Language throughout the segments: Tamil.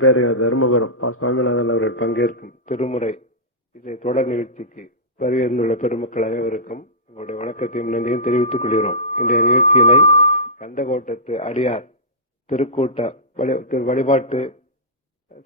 பேரையர் தருமபுரம் சுவாமிநாதன் அவர்கள் பங்கேற்கும் திருமுறை இதை தொடர் நிகழ்ச்சிக்கு வருகின்ற பெருமக்கள் அனைவருக்கும் உங்களுடைய வணக்கத்தையும் நன்றியும் தெரிவித்துக் கொள்கிறோம். இன்றைய நிகழ்ச்சியினை கந்தகோட்டத்து அடியார் திருக்கூட்ட வழிபாட்டு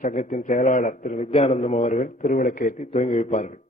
சங்கத்தின் செயலாளர் திரு வித்யானந்தம் அவர்கள் திருவிளக்கேற்றி துவங்கி வைப்பார்கள்.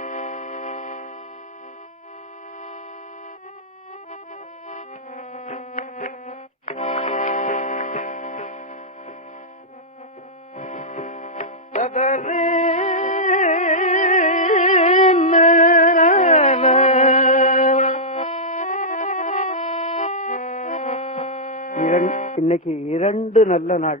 இன்னைக்கு 2 நல்ல நாள்.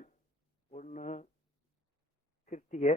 ஒண்ணு கிருத்திகை,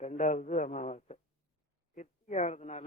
2வது அமாவாசை. கிருத்திகை ஆனதுனால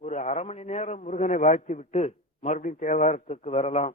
ஒரு அரை மணி நேரம் முருகனை வாழ்த்தி விட்டு மறுபடியும் தேவாரத்துக்கு வரலாம்.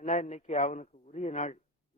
ஏன்னா இன்னைக்கு அவனுக்கு உரிய நாள்.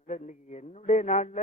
இன்னைக்கு என்னுடைய நாள்ல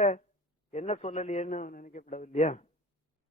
என்ன சொல்லலையேன்னு நினைக்கப்படாது இல்லையா?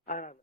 அதனால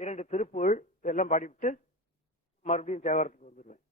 2 திருப்புகழ் இதெல்லாம் பாடிவிட்டு மறுபடியும் தேவாரத்துக்கு வந்துடுவேன்.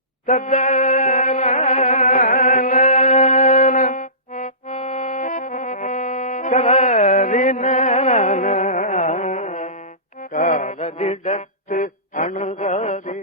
காலனிடத்து அணுகாதே,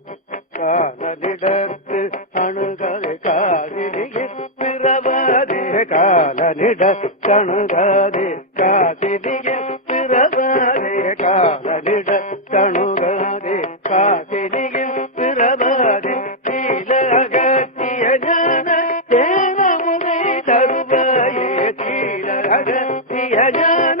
காலனிடத்து அணுகாதே, காதினியில் பிறவாதே, காலனிடத்து அணுகாதே, காதினியில் பிறவாதே, காலனிடத்து அணுகாதே, காதினியில் பிறவாதே, கீழகத்திய ஞான தேவமுனை தருவாயே, கீழகத்திய ஞான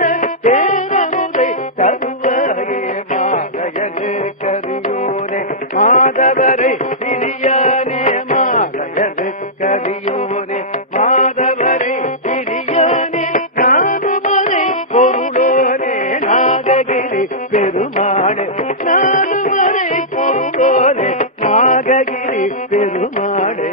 தேவமுனை தருவாயே, மாலையனே கரியோனே மாதவரை பிரியானே, மாலையனே கரியோனே மாதவரை பிரியானே, நானுமறை பொருளோனே நாககிரி பெருமானே, நானுமறை பொருளோனே நாககிரி பெருமானே.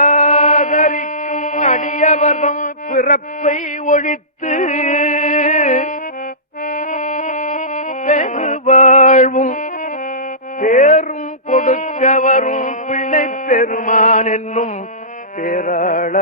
பேராதரிக்கும் அடியவர்தம் பிறப்பை ஒழித்து பெருவாழ்வும் பேரும் கொடுக்க வரும் பிள்ளை பெருமான் என்னும் பேராள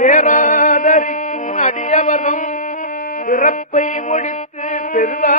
பேராதரிக்கும் அடியவரும் பிறப்பை ஒழித்து பெருவாழும்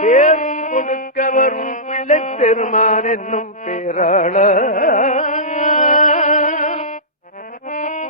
பேரும் கொடுக்க வரும் பிள்ளை பெருமான் என்னும் பேராள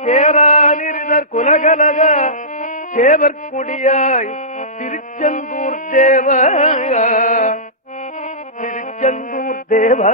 பேரானிருதர் குலகலக சேவற்குடியாய் திருச்செந்தூர் தேவா, திருச்செந்தூர் தேவா,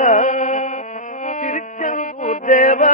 திருச்செந்தூர் தேவா.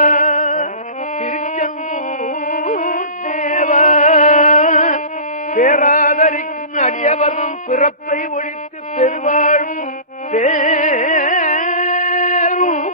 பேராதரிக்கும் அடியவரும் பிறப்பை ஒழித்து பெருவாழும் பேரும்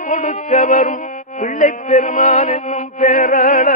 கொடுக்கவரும் பிள்ளை பெருமான் என்னும் பேராள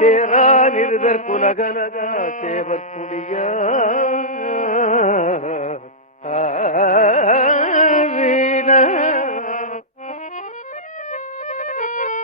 சேரா நிருதர் குலகனக சேவற்குடிய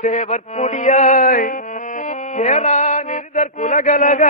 சேவற்குடியாய் சேரா நிருதர் குலகலக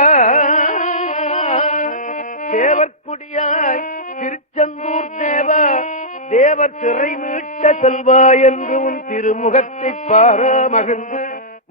சேவற்குடியாய் திருச்செந்தூர் தேவா தேவர் சிறை மீட்ட செல்வா என்று உன் திருமுகத்தை பார மகிழ்ந்து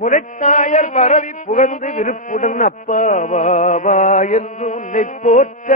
முறைத்தாயர் பரவி புகழ்ந்து விருப்புடன் அப்பாவா என்று உன்னை போற்ற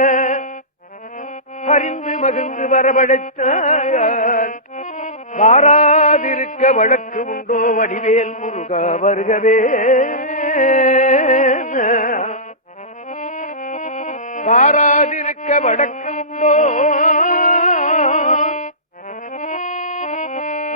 அறிந்து மகிழ்ந்து வரவழைத்தாயார் வாராதிருக்க வழக்கு உண்டோ வடிவேல் முருகா வருகவே வாராதிருக்க வழக்கு உண்டோ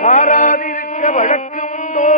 வாராதிருக்க வழக்கு உண்டோ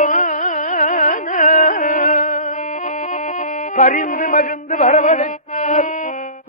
பரிந்து மகிழ்ந்து வரவழைத்தால்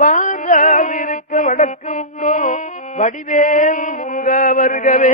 வாராதிருக்க வழக்கு உண்டோ வடிவேல் முருகா வருகவே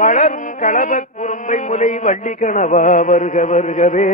வளரும் களப குறும்பை முலை வள்ளி கணவா வருக வருகவே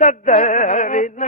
தத்தரின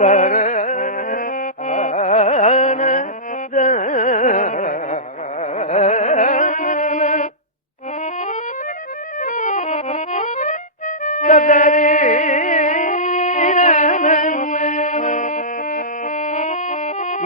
தர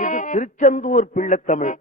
இது திருச்செந்தூர் பிள்ளைத்தமிழ்.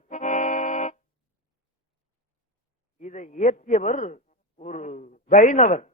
இதை இயற்றியவர் ஒரு வைணவர்.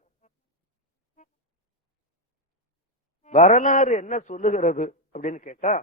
வரலாறு என்ன சொல்லுகிறது அப்படின்னு கேட்டா,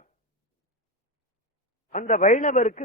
அந்த வைணவருக்கு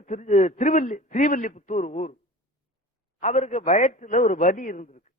திருவில்லிபுத்தூர் ஊர். அவருக்கு வயத்துல ஒரு வலி இருந்திருக்கு.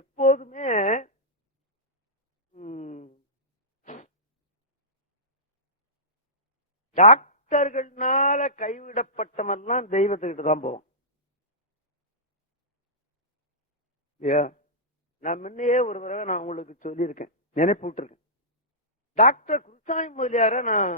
எப்போதுமே டாக்டர்கள்னால கைவிடப்பட்டவெல்லாம் தெய்வத்துக்கிட்ட தான் போவோம். நான் முன்னையே ஒரு தடவை நான் உங்களுக்கு சொல்லியிருக்கேன், நினைப்பு விட்டுருக்கேன். டாக்டர் குருசாமி முதலியார நான்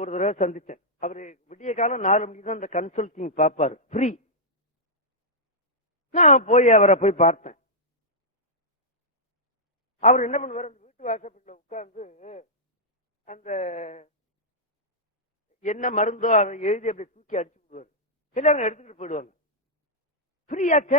ஒரு தடவை சந்திச்சேன். அவரு விடிய காலம் 4 மணிக்கு தான் இந்த கன்சல்டிங் பார்ப்பாரு, ஃப்ரீ. நான் போய் அவரை போய் பார்த்தேன். அவர் என்ன பண்ணுவார், அந்த வீட்டு வாசப்படில உட்கார்ந்து அந்த என்ன மருந்தோ அதை எழுதி அப்படி தூக்கி அடிச்சு விடுவார். எல்லாரும் எடுத்துக்கிட்டு போயிடுவாங்க. ஃப்ரீயாச்ச,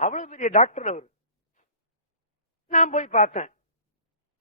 அவ்வளவு பெரிய டாக்டர் அவர். நான் போய் பார்த்தேன்.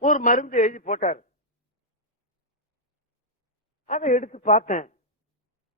ஒரு மருந்து எழுதி போட்டார். அதை எடுத்து பார்த்தேன்.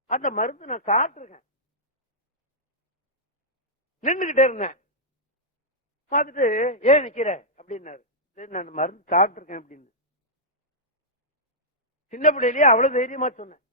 அந்த மருந்து நான் சாப்பிட்டுருக்கேன். நின்றுகிட்டே இருந்தேன். பார்த்துட்டு ஏன் நிக்கிற அப்படின்னாரு. நான் மருந்து சாப்பிட்டுருக்கேன் அப்படின்னு. சின்ன பிள்ளையிலேயே அவ்வளவு தைரியமா சொன்னேன்.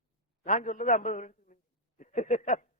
நான் சொல்றது 50 வருஷத்துக்கு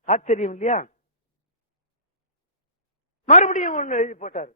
ஆச்சரியம் இல்லையா? மறுபடியும் ஒண்ணு எழுதி போட்டாரு.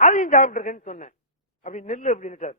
அதையும் சாப்பிட்டுருக்கேன்னு சொன்னேன். அப்படி நெல்லு அப்படின்னுட்டாரு.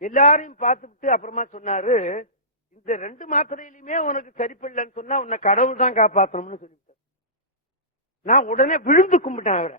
எல்லாரையும் பார்த்துட்டு அப்புறமா சொன்னாரு, இந்த 2 மாத்திரையிலுமே உனக்கு சரிப்படலன்னு சொன்னா உன்னை கடவுள் தான் காப்பாற்றணும்னு சொல்லிட்டாரு. நான் உடனே விழுந்து கும்பிட்டேன் அவரை.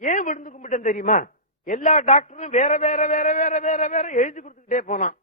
ஏன் விழுந்து கும்பிட்டேன் தெரியுமா? எல்லா டாக்டரும் வேற வேற வேற வேற வேற வேற எழுதி கொடுத்துக்கிட்டே போனான்.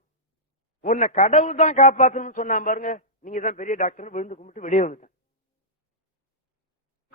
உன்னை கடவுள் தான் காப்பாற்றணும்னு சொன்னான் பாருங்க, நீங்க தான் பெரிய டாக்டர். விழுந்து கும்பிட்டு வெளியே வந்துட்டேன்.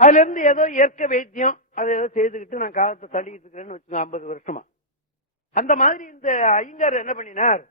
அதுல இருந்து ஏதோ இயற்கை வைத்தியம் அதை ஏதோ செய்துக்கிட்டு நான் காலத்தை தள்ளிக்கிட்டு இருக்கிறேன்னு வச்சுக்கோங்க, 50 வருஷமா. அந்த மாதிரி இந்த ஐயங்கார் என்ன பண்ணினார்,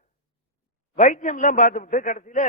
வைத்தியம் எல்லாம் பார்த்துவிட்டு கடைசியில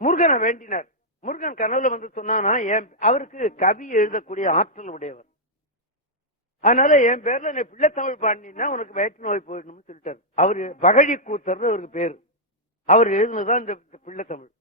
முருகனை வேண்டினார். முருகன் கனவுல வந்து சொன்னானா, அவருக்கு கவி எழுதக்கூடிய ஆற்றல் உடையவர். அதனால என் பேர்ல என்ன பிள்ளைத்தமிழ் பாண்டினா உனக்கு வயிற்று நோய் போயிடணும்னு சொல்லிட்டாரு. அவரு பகழி கூத்தர் அவருக்கு பேரு. அவர் எழுதுனதுதான் இந்த பிள்ளைத்தமிழ்.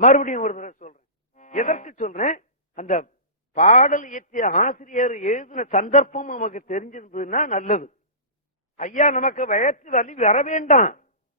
மறுபடியும் ஒரு தடவை சொல்றேன். எதற்கு சொல்றேன், அந்த பாடல் இயற்றிய ஆசிரியர் எழுதின சந்தர்ப்பம் நமக்கு தெரிஞ்சிருந்ததுன்னா நல்லது. ஐயா நமக்கு வயற்று வலி வர வேண்டாம்.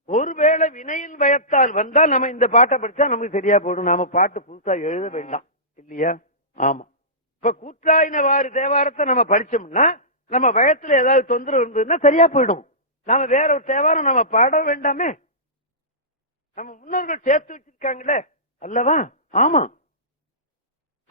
ஒருவேளை வினையில் வயத்தால் வந்தால் நம்ம இந்த பாட்டை படிச்சா நமக்கு சரியா போடும். நாம பாட்டு புதுசா எழுத வேண்டாம் இல்லையா? ஆமா. இப்ப கூற்றாயினவாறு தேவாரத்தை நம்ம படிச்சோம்னா நம்ம வயத்துல ஏதாவது தொந்தரவு இருந்ததுன்னா சரியா போயிடும். நாம வேற ஒரு தேவாரம் நம்ம பாட வேண்டாமே. நம்ம முன்னோர்கள் சேர்த்து வச்சிருக்காங்களே அல்லவா? ஆமா.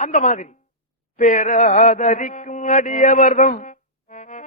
அந்த மாதிரி பேராதரிக்கும் அடியவர்தம்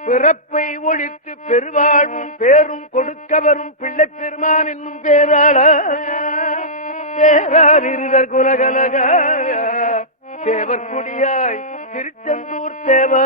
பிறப்பை ஒழித்து பெருவாழ்வும் பேரும் கொடுக்க வரும் பிள்ளை பெருமான் என்னும் பேராள தேராரிருதர் குலகலக தேவர் குடியாய் திருச்செந்தூர் தேவா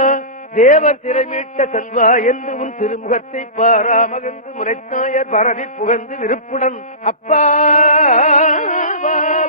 தேவர் திரைமீட்ட செல்வா என்று உன் திருமுகத்தை பாராமகந்து முறைத்தாயர் பரவி புகழ்ந்து விருப்புடன் அப்பா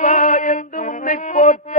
வா என்று உன்னை போற்ற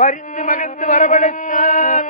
பரிந்து மகந்து வரவழைத்தால்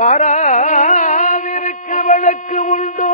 வாராவிருக்க வழக்கு உண்டோ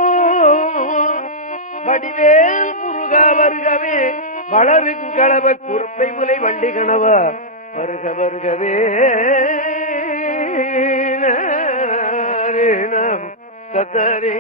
வடிவேல் முருகா வருகவே வளருங்களவ குறுப்பை முலை வள்ளி கணவா வருக வருகவே கதரே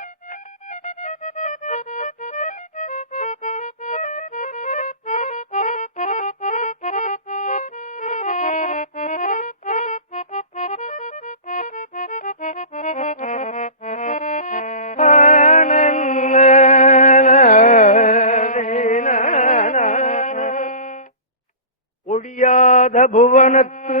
புவனத்து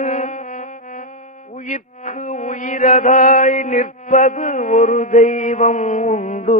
உயிர்க்கு உயிரதாய் நிற்பது ஒரு தெய்வம் உண்டு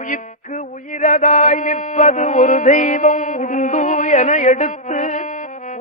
உயிர்க்கு உயிரதாய் நிற்பது ஒரு தெய்வம் உண்டு என எடுத்து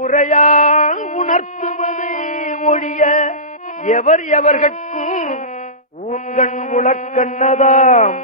உரையால் உணர்த்துவதை ஒழிய எவர் எவர்கட்கும் ஊன்கண் உளக்கண்ணதாம்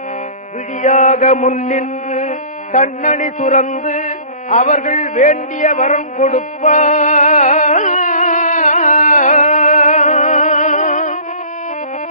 விழியாக முன்னின்று கண்ணணி சுரந்து அவர்கள் வேண்டிய வரம் கொடுப்பார்.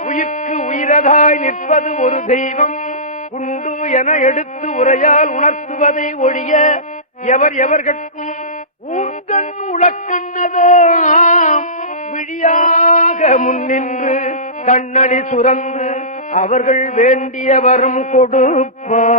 உயிர்க்கு உயிரதாய் நிற்பது ஒரு தெய்வம் உண்டு என எடுத்து உரையால் உணர்த்துவதை ஒழிய எவர் எவர்கட்கும் ஊன்கண் உளக்கண்ணதாம் விழியாக முன்னின்று கண்ணடி சுரந்து அவர்கள் வேண்டிய வரம் கொடுப்பான்.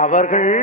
அவர்கள்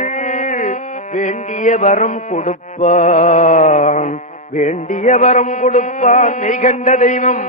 வேண்டிய வரம் கொடுப்பான். வேண்டிய வரம் கொடுப்பான். மெய்கண்ட தெய்வம்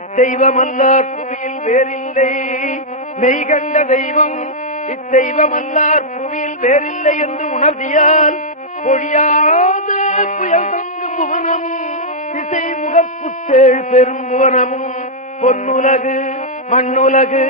இத்தெய்வம் அல்லார் புவியில் வேறில்லை. மெய்கண்ட தெய்வம் இத்தெய்வம் அல்லார் புவியில் வேறில்லை என்று உணர்த்தியால் பொழியாத புயல் தங்கும் புவனமும் திசை முகப்புத்தேள் பெரும் புவனமும் பொன்னுலகு மண்ணுலகு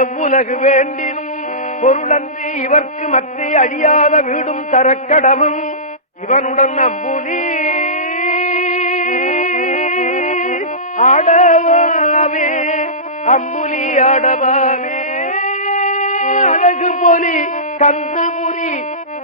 எவ்வுலகு வேண்டினும் பொருளன்றி இவர்க்கு மற்ற அழியாத வீடும் தரக்கடவும் இவனுடன் அம்புலி ஆடவாவே அம்புலி ஆடவாவே அழகு பொலி கந்தபுரி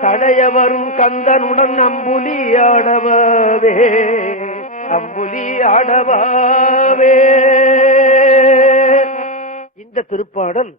கடைய வரும் கந்தனுடன் அம்புலி ஆடவாவே அம்புலி ஆடவாவே. இந்த திருப்பாடல்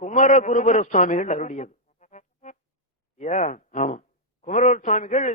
குமரகுருபர சுவாமிகள் அருளியது. ஆமா, குமரகுரு சுவாமிகள்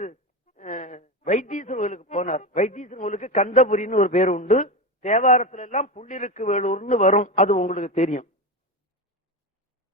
வைத்தீஸ்வரர் கோயிலுக்கு போனார். வைத்தீஸ்வரர் கோயிலுக்கு கந்தபுரின்னு ஒரு பேர் உண்டு. தேவாரத்துல எல்லாம் புள்ளிருக்கு வேலூர்னு வரும், அது உங்களுக்கு தெரியும்.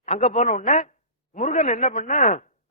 அங்க போன உடனே முருகன் என்ன பண்ண,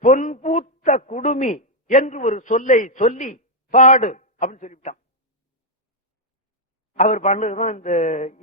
பொன்பூத்த குடுமி என்று ஒரு சொல்லை சொல்லி பாடு அப்படின்னு சொல்லிவிட்டான். அவர் பாடினதுதான் இந்த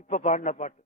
இப்ப பாடின பாட்டு.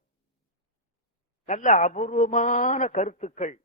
நல்ல அபூர்வமான கருத்துக்கள்.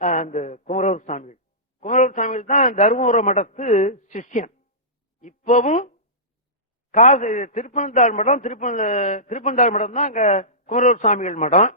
அந்த குமரகுரு சாமிகள், குமரகுரு சாமிகள் தான் தருமபுர மடத்து சிஷ்யன். இப்பவும் காசு திருப்பனந்தாள் மடம், திருப்பனந்தாள் மடம் தான் அங்க குமரகுரு சாமிகள் மடம்.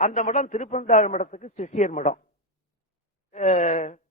அந்த மடம் திருப்பனந்தாள் மடத்துக்கு சிஷ்யர் மடம்.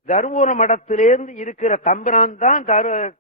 தருமபுர மடத்திலேருந்து இருக்கிற தம்பிரான் தான்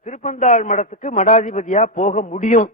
திருப்பனந்தாள் மடத்துக்கு மடாதிபதியா போக முடியும்.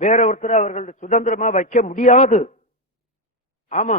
வேற ஒருத்தர் அவர்கள் சுதந்திரமா வைக்க முடியாது. ஆமா,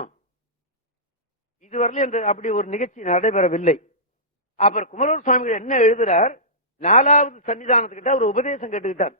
இதுவரையிலும் அப்படி ஒரு நிகழ்ச்சி நடைபெறவில்லை. அப்புறம் குமரகுரு சுவாமிகள் என்ன எழுதுறார், 4வது சன்னிதானத்துக்கிட்ட ஒரு உபதேசம் கேட்டுக்கிட்டார்.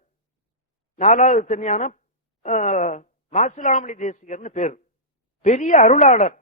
4வது சன்னிதானம் மாசிலாமணி தேசிகர்னு பேரு. பெரிய அருளாளர்.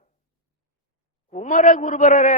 குமரகுருபரரை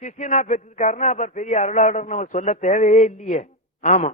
சிஷியனா பெற்றிருக்காருன்னா அவர் பெரிய அருளாளர் நம்ம சொல்ல தேவையே இல்லையே. ஆமா,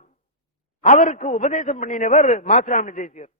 அவருக்கு உபதேசம் பண்ணினவர் மாசிலாமணி தேசியர்.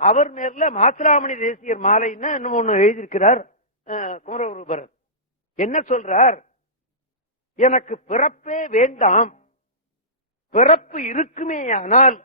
அவர் நேர்ல மாசிலாமணி தேசியர் மாலைன்னு இன்னும் ஒண்ணு எழுதியிருக்கிறார் குமரகுருபரர். என்ன சொல்றார்? எனக்கு பிறப்பே வேண்டாம், பிறப்பு இருக்குமே ஆனால்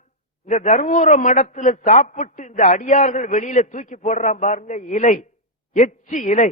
இந்த தர்மபுரம் மடத்துல சாப்பிட்டு இந்த அடியார்கள் வெளியில தூக்கி போடுறான் பாருங்க இலை, எச்சி இலை,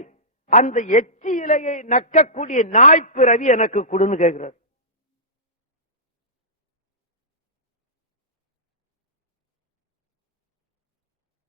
அந்த எச்சி இலையை நக்கக்கூடிய நாய்ப்பிறவி எனக்கு கொடுன்னு கேட்கிறார்.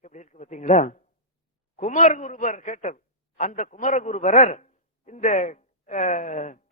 எப்படி இருக்கு பாத்தீங்களா? குமரகுருபர் கேட்டது. அந்த குமரகுருபரர் இந்த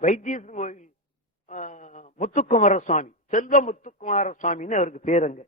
வைத்தீஸ்வரன் கோயில் முத்துக்குமார சுவாமி, செல்வ முத்துக்குமார சுவாமின்னு அவருக்கு பேருங்க.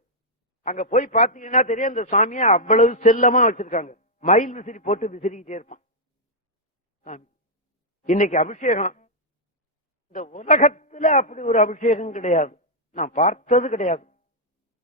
அங்க போய் பாத்தீங்கன்னா தெரியும், அந்த சுவாமியை அவ்வளவு செல்லமா வச்சிருக்காங்க. மயில் விசிறி போட்டு விசிறிக்கிட்டே இருப்பான் சாமி. இன்னைக்கு அபிஷேகம் இந்த உலகத்துல அப்படி ஒரு அபிஷேகம் கிடையாது, நான் பார்த்தது கிடையாது.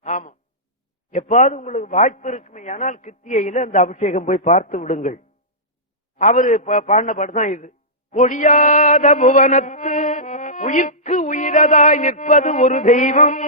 ஆமா, எப்பாவது உங்களுக்கு வாய்ப்பு இருக்குமே ஆனால் கிருத்திகையில அந்த அபிஷேகம் போய் பார்த்து விடுங்கள். அவரு பாடின பாடுதான் இது. ஒழியாத புவனத்து உயிர்க்கு உயிரதாய் நிற்பது ஒரு தெய்வம்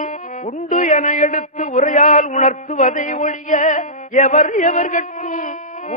உண்டு என எடுத்து உரையால் உணர்த்துவதை ஒழிய எவர் எவர்கட்கும்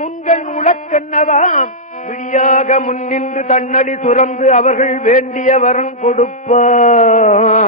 உங்கள் உளக்கண்ணதாம் விடியாக முன்னின்று தன்னடி துறந்து அவர்கள் வேண்டிய வரம் கொடுப்பான்,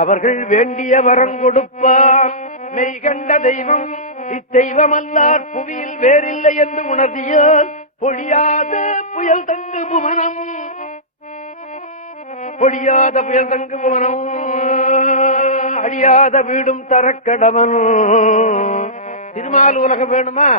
அவர்கள் வேண்டிய வரம் கொடுப்பான். மெய்கண்ட தெய்வம் இத்தெய்வமல்லார் புவியில் வேறில்லை என்று உணர்த்தியால் பொழியாத புயல் தங்கு புவனம், பொழியாத புயல் தங்கு புவனம் அழியாத வீடும் தரக்கடவன். திருமால் உலகம் வேணுமா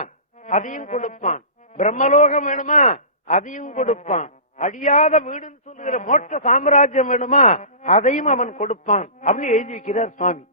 அதையும் கொடுப்பான், பிரம்மலோகம் வேணுமா அதையும் கொடுப்பான், அழியாத வீடுன்னு சொல்லுகிற மோட்ச சாம்ராஜ்யம் வேணுமா அதையும் அவன் கொடுப்பான் அப்படின்னு எழுதி வைக்கிறார் சுவாமி.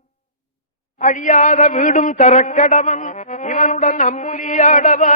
அழியாத வீடும் தரக்கடவன் இவனுடன் அம்புலியாடவே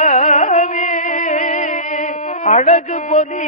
அழகு பொலி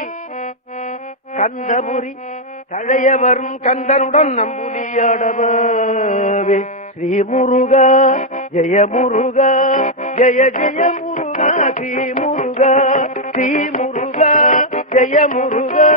கந்தபுரி தழைய வரும் கந்தனுடன் நம்புலியாடவே. ஸ்ரீ முருகா ஜெய முருகா ஜெய ஜெய முருகா ஸ்ரீ முருகா, ஸ்ரீ முருகா ஜெய முருகா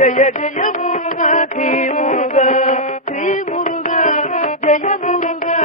ஜெய ஜெய முருகா ஸ்ரீ முருகா, ஸ்ரீ முருகா ஜெய முருகா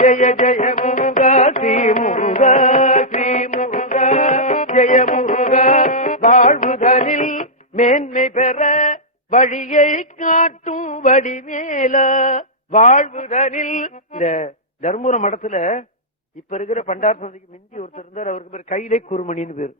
ஜெய ஜெய முருகா ஸ்ரீ முருகா, ஸ்ரீ முருகா ஜெய முருகா. வாழ்வுதலில் மேன்மை பெற வழியை காட்டும் வடிவேலா. வாழ்வுதலில் இந்த தர்மபுரம் மடத்துல இப்ப இருக்கிற பண்டாரசந்திக்கு மிஞ்சி ஒருத்தர் இருந்தார், அவருக்கு பேர் கைலை குருமணின்னு பேரு.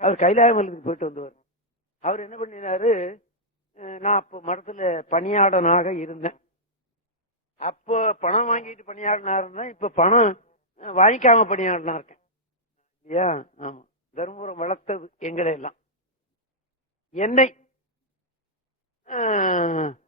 அவர் கைலாயமலுக்கு போயிட்டு வந்தவர். அவர் என்ன பண்ணினாரு, நான் அப்ப மடத்துல பணியாளனாக இருந்தேன். அப்போ பணம் வாங்கிட்டு பணியாளனா இருந்தேன், இப்ப பணம் வாங்கிக்காம பணியாளனா இருக்கேன் இல்லையா? ஆமா, தர்மபுரம் வளர்த்தது எங்களை எல்லாம், என்னை.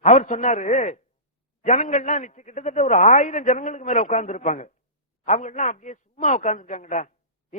அவர் சொன்னாரு, ஜனங்கள்லாம் கிட்டத்தட்ட ஒரு 1000 ஜனங்களுக்கு மேல உட்கார்ந்து இருப்பாங்க. அவங்க எல்லாம் அப்படியே சும்மா உட்கார்ந்து இருக்காங்கடா, நீ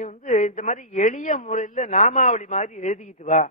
இந்த மாதிரி எளிய முறையில நாமாவளி மாதிரி எழுதிக்கிட்டு வா,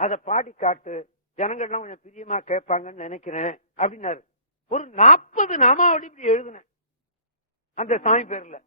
அதை பாடி காட்டு, ஜனங்கள்லாம் கொஞ்சம் பிரியமா கேட்பாங்கன்னு நினைக்கிறேன் அப்படின்னாரு. ஒரு 40 நாமாவளி இப்படி எழுதுனேன் அந்த சாமி பேர்ல.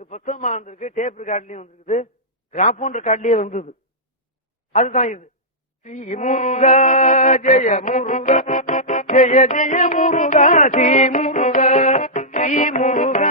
புத்தகமா வந்திருக்கு, டேப் ரெக்கார்ட்லயும் வந்திருக்குது, கிராபோன் ரெக்கார்ட்லயே வந்தது. அதுதான் இது. ஸ்ரீ முருகா ஜெய முருகா ஜெய ஜெய முருகா ஸ்ரீ முருகா, ஸ்ரீ முருகா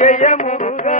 ஜெய முருகா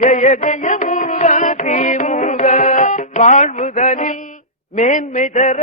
ஜெய ஜெய முருகா ஸ்ரீ முருகா. வாழ்வுதலில் மேன்மை தர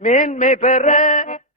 மேன்மை பெற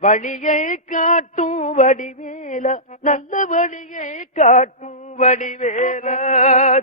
வழியை காட்டும் வடிவேலா, நல்ல வழியை காட்டும் வடிவேலா.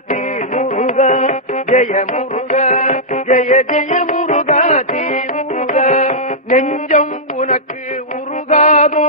ஸ்ரீ முருகா ஜெய முருகா ஜெய ஜெய முருகா ஸ்ரீ முருகா. நெஞ்சம் உனக்கு உருகாதோ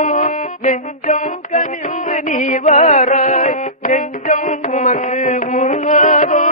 நெஞ்சம் கனிந்து நீ வாராய், நெஞ்சம் உனக்கு உருகாதோ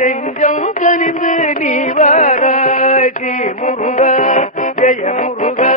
நெஞ்சம் கனிந்து நீ வாராய். ஸ்ரீ முருகா ஜெய முருகா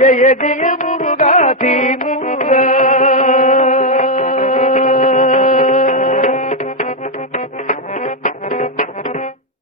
ஜெய ஜெய முருகா ஸ்ரீ முருகா.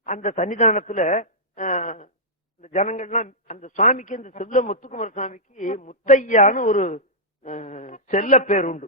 அந்த சன்னிதானத்துல இந்த ஜனங்கள்லாம் அந்த சுவாமிக்கு, இந்த செல்ல முத்துக்குமார சுவாமிக்கு முத்தையான்னு ஒரு செல்ல பேர் உண்டு.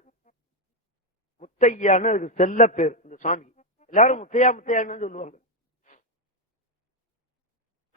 முத்தையான்னு அது செல்ல பேர் இந்த சுவாமிக்கு. எல்லாரும் முத்தையா முத்தையான்னு சொல்லுவாங்க.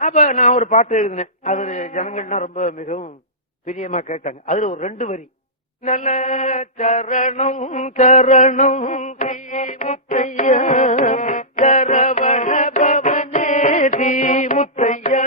அப்ப நான் ஒரு பாட்டு எழுதினேன். அது ஜனங்கள்லாம் ரொம்ப மிகவும் பிரியமா கேட்டாங்க. அதுல ஒரு 2 வரி, நல்ல சரணம் சரணம் ஸ்ரீ முத்தையா சரவண பவனே ஸ்ரீ முத்தையா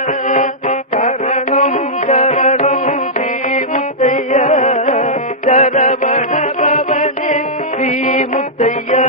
சரணம் சரணம் ஸ்ரீ முத்தையா சரவண பவனே ஸ்ரீ முத்தையா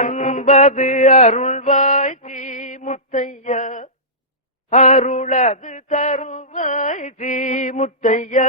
அன்பது அருள்வாய் ஸ்ரீ முத்தையா அருளது தருவாய் ஸ்ரீ முத்தையா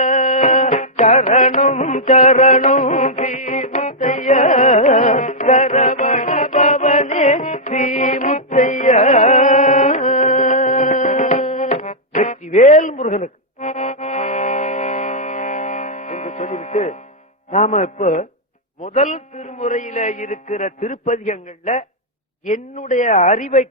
சரணம் சரணம் ஸ்ரீ முத்தையா சரவண பவனே ஸ்ரீ முத்தையா. வெற்றிவேல் முருகனுக்கு என்று சொல்லிவிட்டு நாம இப்ப முதல் திருமுறையில இருக்கிற திருப்பதிகங்கள்ல என்னுடைய அறிவை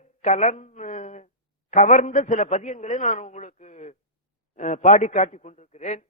கவர்ந்த சில பதியங்களை நான் உங்களுக்கு பாடி காட்டிக் கொண்டிருக்கிறேன்.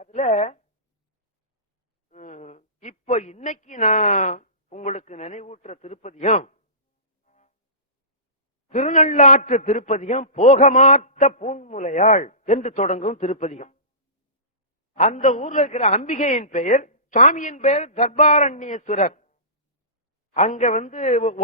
அதுல இப்ப இன்னைக்கு நான் உங்களுக்கு நினைவூட்டுற திருப்பதியம் திருநள்ளாற்று திருப்பதியம் போகமாத்த பூன்முலையாள் என்று தொடங்கும் திருப்பதியம். அந்த ஊர்ல இருக்கிற அம்பிகையின் பெயர், சுவாமியின் பெயர் தர்பாரண்யேஸ்வரர். அங்க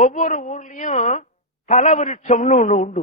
ஒவ்வொரு ஊர்லயும் தலவிருட்சம்னு ஒண்ணு உண்டு.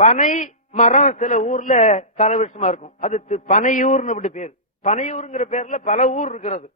பனை மரம் சில ஊர்ல தலவிருட்சமா இருக்கும். அது பனையூர்னு அப்படி பேரு. பனையூருங்கிற பேர்ல பல ஊர் இருக்கிறது.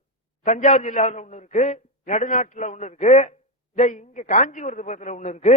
தஞ்சாவூர் ஜில்லாவில் ஒண்ணு இருக்கு, நடுநாட்டுல ஒண்ணு இருக்கு, இங்க காஞ்சிபுரத்து பக்கத்துல ஒண்ணு இருக்கு.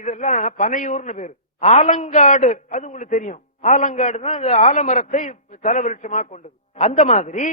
இதெல்லாம் பனையூர்னு பேரு. ஆலங்காடு அது உங்களுக்கு தெரியும். ஆலங்காடு தான் அந்த ஆலமரத்தை தலவிருட்சமா கொண்டது. அந்த மாதிரி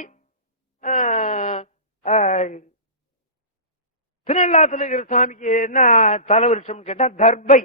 திருநள்ளாத்துல இருக்கிற சாமிக்கு என்ன தலவிருட்சம் கேட்டா தர்பை.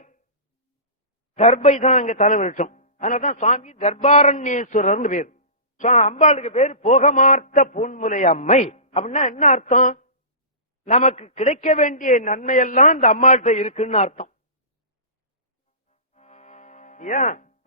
தர்பை தான் அங்க தலவிருட்சம். அதனாலதான் சுவாமி தர்பாரண்யேஸ்வரர் பேரு. அம்பாளுக்கு பேரு போகமார்த்த பூன்முலை அம்மை. அப்படின்னா என்ன அர்த்தம்? நமக்கு கிடைக்க வேண்டிய நன்மையெல்லாம் இந்த அம்மாள்கிட்ட இருக்குன்னு அர்த்தம்.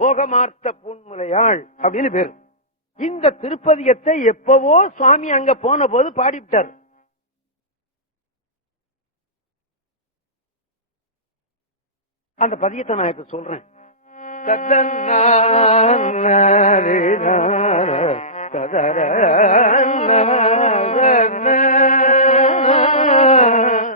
போகமார்த்த பூன்முலையாள் அப்படின்னு பேரு. இந்த திருப்பதியத்தை எப்பவோ சுவாமி அங்க போன போது பாடிவிட்டார். அந்த பதியத்தை நான் இப்ப சொல்றேன்.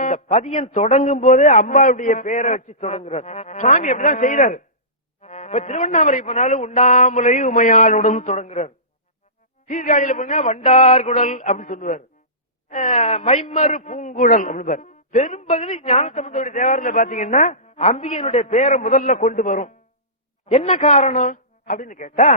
இந்த பதியம் தொடங்கும் போதே அம்பாளுடைய பேரை வச்சு தொடங்குறார். சுவாமி அப்படிதான் செய்யறாரு. இப்ப திருவண்ணாமலை போனாலும் உண்ணாமுலை உமையாளுடன் தொடங்குறாரு. சீர்காழியில போனா வண்டார்குடல் அப்படின்னு சொல்லுவாரு. மைமறு பூங்குழல் அப்படிப்பாரு. பெரும்பகுதி ஞானசம்பந்தருடைய தேவாரத்துல பாத்தீங்கன்னா அம்பிகையினுடைய பேரை முதல்ல கொண்டு வரும். என்ன காரணம் அப்படின்னு கேட்டா,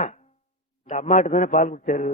இந்த அம்மாட்டு தானே பால் குடிச்சாரு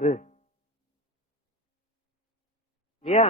இல்லையா?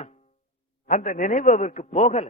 அந்த நினைவு அவருக்கு போகல,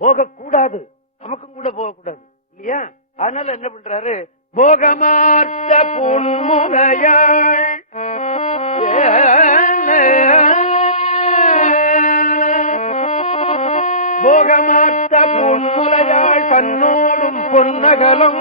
போகக்கூடாது, நமக்கும் கூட போகக்கூடாது இல்லையா? அதனால என்ன பண்றாரு, போகமார்த்த பொன்முலையாள் போகமார்த்த பொன்முலையாள் தன்னோடும் பொன்னகலம்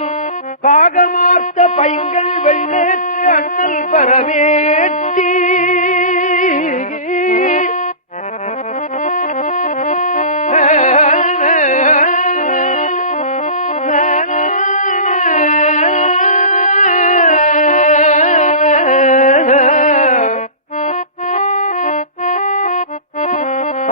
பாகமார்த்த பைங்கள் வெள்ளேற்று அண்ணல் பரவேற்றி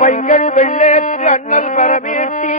பைங்கள் வெள்ளேற்று அண்ணல் பரமேற்றி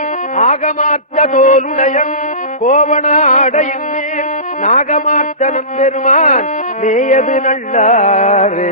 ஆகமார்த்த தோலுடையன் கோவனாடையின் மேல் நாகமார்த்தனம் பெருமான் மேயது நல்லாரே.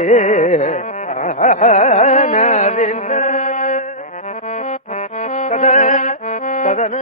சதன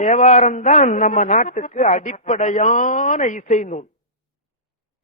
தேவாரம் தான் நம்ம நாட்டுக்கு அடிப்படையான இசை நூல்.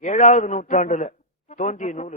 7வது நூற்றாண்டுல தோன்றிய நூல்.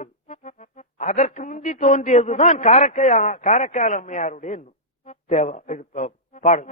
அதற்கு முந்தி தோன்றியதுதான் காரைக்கால் அம்மையாருடைய பாடல்.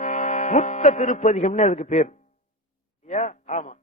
முத்த திருப்பதிகம்னு அதுக்கு பேர். ஆமா.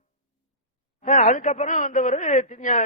அதுக்கப்புறம் வந்தவர்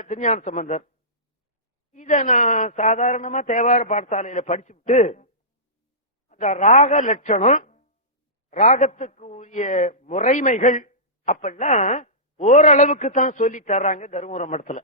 திருஞான சம்பந்தர். இத நான் சாதாரணமா தேவார பாடசாலையில படிச்சுட்டு அந்த ராக லட்சணம், ராகத்துக்கு உரிய முறைமைகள் அப்பெல்லாம் ஓரளவுக்கு தான் சொல்லி தர்றாங்க தருமபுரம் மடத்துல.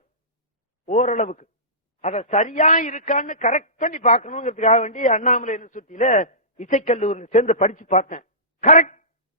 ஓரளவுக்கு அத சரியா இருக்கான்னு கரெக்ட் பண்ணி பார்க்கணுங்கிறதுக்காக வேண்டி அண்ணாமலை யூனிவர்சிட்டியில இசைக்கல்லூரில் சேர்ந்து படிச்சு பார்த்தேன். கரெக்ட்,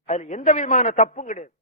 அதுல எந்த விதமான தப்பும் கிடையாது.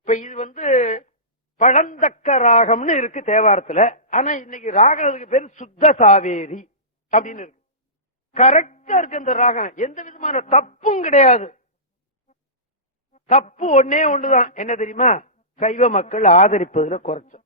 இப்ப இது பழந்தக்க ராகம்னு இருக்கு தேவாரத்துல. ஆனா இன்னைக்கு ராகத்துக்கு பேரு சுத்த சாவேரி அப்படின்னு இருக்கு. கரெக்டா இருக்கு இந்த ராகம், எந்த விதமான தப்பும் கிடையாது. தப்பு ஒன்னே ஒண்ணுதான், என்ன தெரியுமா? சைவ மக்கள் ஆதரிப்பதுல குறைச்சோம்.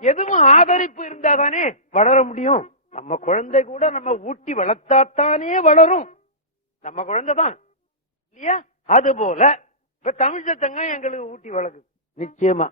எதுவும் ஆதரிப்பு இருந்தாதானே வளர முடியும். நம்ம குழந்தை கூட நம்ம ஊட்டி வளர்த்தாத்தானே வளரும். நம்ம குழந்தை தான் இல்லையா? அது போல இப்ப தமிழ் சத்தங்க எங்களுக்கு ஊட்டி வளர்க்குது. நிச்சயமா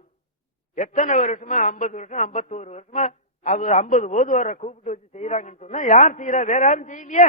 எத்தனை வருஷமா, 50 வருஷம் 51 வருஷமா அது 50 போது வர கூப்பிட்டு வச்சு செய்யறாங்கன்னு சொன்னா யார் செய்யறா? வேற யாரும் செய்யலையா?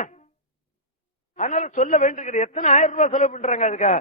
அதனால சொல்ல வேண்டியிருக்கிற எத்தனை 1000 ரூபாய் செலவு பண்றாங்க அதுக்கா?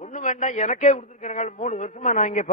ஒண்ணு வேண்டாம், எனக்கே கொடுத்துருக்காங்க. 3 வருஷமா நான் இங்க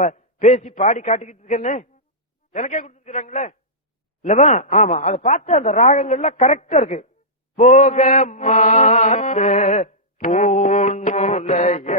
பேசி பாடி காட்டிக்கிட்டு இருக்கேன்னு எனக்கே கொடுத்துருக்காங்களே இல்லவா? ஆமா, அதை பார்த்து அந்த ராகங்கள்லாம் கரெக்டா இருக்கு. போக மாத்து பூநூலைய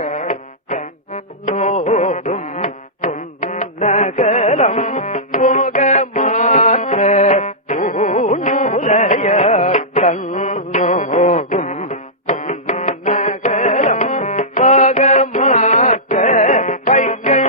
கண்ணோடும் பொன்னகலம், போக மாத்த பூநூலைய கண்ணோடும் பொன்னகலம், போக மாத்த கைகள்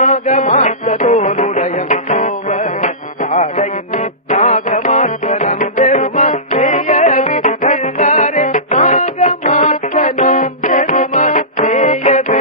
ஆக மாற்ற தோளுடைய ஆடையின் ஆக மாற்ற நம்பெருமா செய்யவி கண்டாரே, ஆக மாற்ற நம்பெருமா செய்யது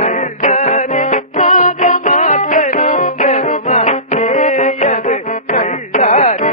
கண்டாரே, ஆக மாற்ற நம்பெருமா செய்யது கண்டாரே,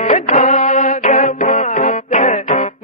ஆக மாற்ற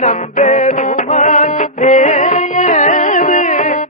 நம்பெருமா செய்யது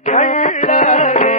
கண்டாரே.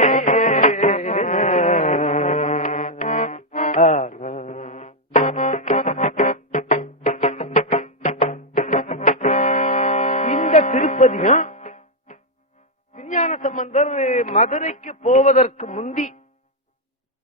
இந்த திருப்பதிகம் திருஞான சம்பந்தர் மதுரைக்கு போவதற்கு முந்தி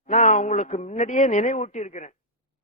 நான் உங்களுக்கு முன்னாடியே நினைவூட்டி இருக்கிறேன்.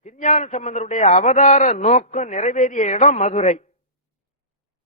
திருஞான சம்பந்தருடைய அவதார நோக்கம் நிறைவேறிய இடம் மதுரை.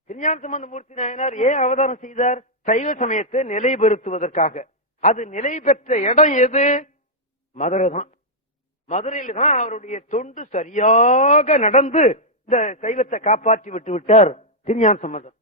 திருஞான சம்பந்தமூர்த்தி நாயனார் ஏன் அவதாரம் செய்தார்? சைவ சமயத்தை நிலைபெறுத்துவதற்காக. அது நிலை பெற்ற இடம் எது? மதுரை தான். மதுரையில தான் அவருடைய தொண்டு சரியாக நடந்து இந்த சைவத்தை காப்பாற்றி விட்டு விட்டார் திருஞான சம்பந்தர்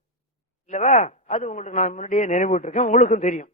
இல்லவா? அது உங்களுக்கு நான் முன்னாடியே நினைவூட்டிருக்கேன், உங்களுக்கும் தெரியும்.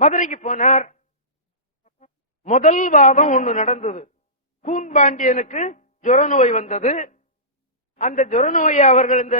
மதுரைக்கு போனார். முதல் வாதம் ஒண்ணு நடந்தது. கூன்பாண்டியனுக்கு ஜுர நோய் வந்தது. அந்த ஜுர நோயை அவர்கள் இந்த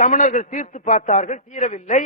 சமணர்கள் தீர்த்து பார்த்தார்கள், தீரவில்லை.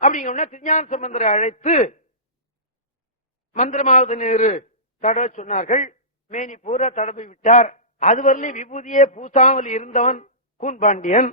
அப்படிங்கன்னா திருஞான சம்பந்தரை அழைத்து மந்திரமாவது நேரு தட சொன்னார்கள். மேனி பூரா தடவி விட்டார். அதுவரையிலும் விபூதியே பூசாமல் இருந்தவன் கூன்பாண்டியன்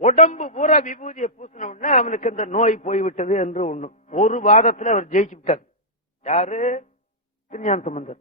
உடம்பு பூரா விபூதியை பூசின அவனுக்கு இந்த நோய் போய்விட்டது என்று ஒண்ணு. ஒரு வாதத்துல அவர் ஜெயிச்சு விட்டார். யாரு? திருஞான சம்பந்தர்.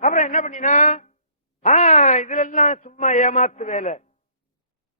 அப்புறம் என்ன பண்ணினா, இதுல எல்லாம் சும்மா ஏமாத்து வேலை.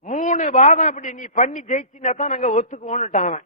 3 வாதம் அப்படி நீ பண்ணி ஜெயிச்சினா தான் நாங்க ஒத்துக்குவோன்னுட்டான்.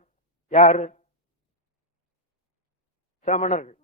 யாரு? சமணர்கள்.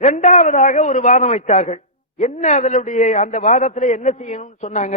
2வது ஒரு வாதம் வைத்தார்கள். என்ன அதனுடைய அந்த வாதத்துல என்ன செய்யணும்னு சொன்னாங்க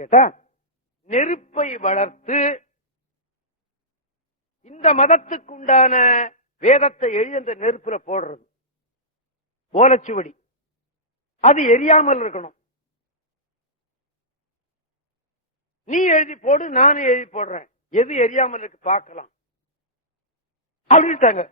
கேட்டா, நெருப்பை வளர்த்து இந்த மதத்துக்கு உண்டான வேதத்தை எழுதி அந்த நெருப்புல போடுறது. ஓலைச்சுவடி அது எரியாமல் இருக்கணும். நீ எழுதி போடு, நானும் எழுதி போடுறேன், எது எரியாமல் இருக்கு பார்க்கலாம் அப்படின்ட்டாங்க.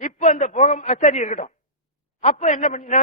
இப்ப அந்த போகம் சரி இருக்கட்டும். அப்ப என்ன பண்ணினா,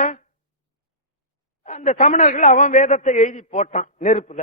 அந்த சமணர்கள் அவன் வேதத்தை எழுதி போட்டான் நெருப்புல.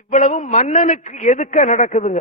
இவ்வளவும் மன்னனுக்கு எதுக்க நடக்குதுங்க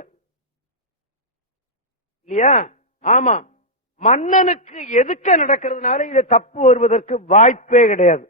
இல்லையா? ஆமா, மன்னனுக்கு எதுக்க நடக்கிறதுனால இது தப்பு வருவதற்கு வாய்ப்பே கிடையாது.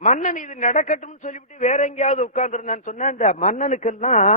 மன்னன் இது நடக்கட்டும் சொல்லிவிட்டு வேற எங்கேயாவது உட்கார்ந்து இருந்தான்னு சொன்னா, இந்த மன்னனுக்கெல்லாம்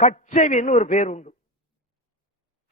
கச்சவின்னு ஒரு பேர் உண்டு.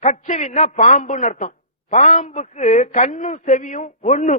கச்சவின்னா பாம்புன்னு அர்த்தம். பாம்புக்கு கண்ணும் செவியும் ஒண்ணு,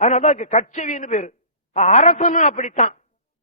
அதனாலதான் கச்சவின்னு பேரு. அரசனும் அப்படித்தான்.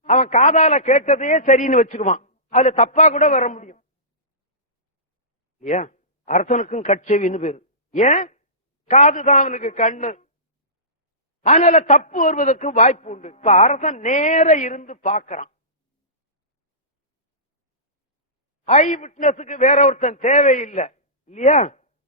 அவன் காதால கேட்டதையே சரின்னு வச்சுக்குவான். அதுல தப்பா கூட வர முடியும் இல்லையா? அரசனுக்கும் கட்செவின்னு பேரு. ஏன்? காதுதான் அவனுக்கு கண்ணு. அதனால தப்பு வருவதற்கு வாய்ப்பு உண்டு. இப்ப அரசன் நேர இருந்து பார்க்கிறான். ஐ விட்னஸுக்கு வேற ஒருத்தன் தேவையில்லை இல்லையா?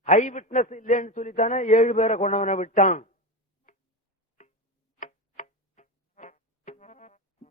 ஐ விட்னஸ் இல்லைன்னு சொல்லித்தானே 7 பேரை கொண்டவனை விட்டான்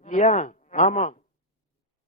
இல்லையா? ஆமா,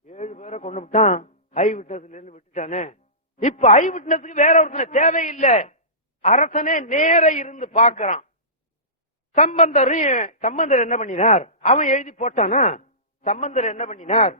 7 பேரை கொண்டு விட்டான். ஐ விட்னஸ் இல்லைன்னு விட்டுட்டானே. இப்ப ஐ விட்னஸுக்கு வேற ஒருத்தனை தேவையில்லை. அரசனே நேர இருந்து பார்க்கிறான். சம்பந்தர் என்ன பண்ணினார்? அவன் எழுதி போட்டானா? சம்பந்தர் என்ன பண்ணினார்?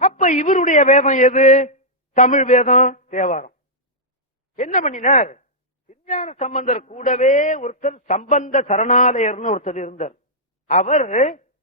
அப்ப இவருடைய வேதம் எது? தமிழ் வேதம், தேவாரம். என்ன பண்ணினார்? திருஞான சம்பந்தர் கூடவே ஒருத்தர் சம்பந்த சரணாலயர்னு ஒருத்தர் இருந்தார். அவர்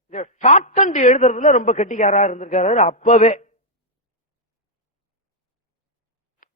இந்த ஷார்ட் அண்ட் எழுதுறதுல ரொம்ப கெட்டிக்காரா இருந்திருக்காரு. அப்பவே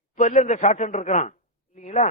இப்ப இல்ல இந்த ஷார்ட் அண்ட் இருக்கிறான் இல்லீங்களா?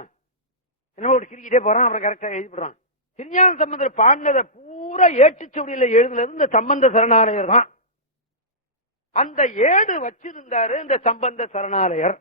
என்ன ஒரு கிரிக்கிட்டே போறான், அப்புறம் கரெக்டா எழுதிடுறான். திருஞான சம்பந்தர் பாடினதை பூரா ஏட்டுச்சொடியில எழுதுனது இந்த சம்பந்த சரணாலயர் தான். அந்த ஏடு வச்சிருந்தாரு இந்த சம்பந்த சரணாலயர்.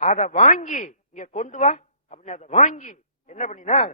அதை வாங்கி இங்க கொண்டு வா அப்படின்னு அதை வாங்கி என்ன பண்ணினார்?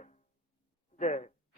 இந்த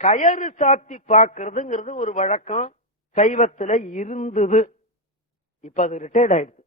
கயறு சாத்தி பாக்குறதுங்கிறது ஒரு வழக்கம் சைவத்துல இருந்தது. இப்ப அது ரிட்டையர்ட் ஆயிடுச்சு.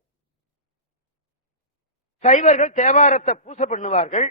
சைவர்கள் தேவாரத்தை பூசை பண்ணுவார்கள்.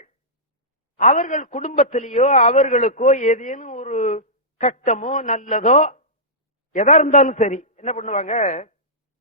அவர்கள் குடும்பத்திலேயோ அவர்களுக்கோ ஏதேனும் ஒரு கஷ்டமோ நல்லதோ எதா இருந்தாலும் சரி என்ன பண்ணுவாங்க?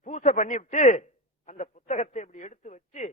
பூசை பண்ணிவிட்டு அந்த புத்தகத்தை இப்படி எடுத்து வச்சு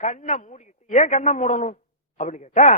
கண்ணை மூடிக்கிட்டு, ஏன் கண்ணை மூடணும் அப்படின்னு கேட்டா,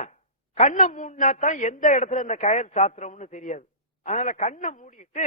கண்ணை மூடினா தான் எந்த இடத்துல இந்த கயறு சாத்திரம்னு தெரியாது. அதனால கண்ணை மூடிட்டு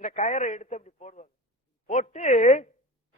இந்த கயரை எடுத்து அப்படி போடுவாங்க. போட்டு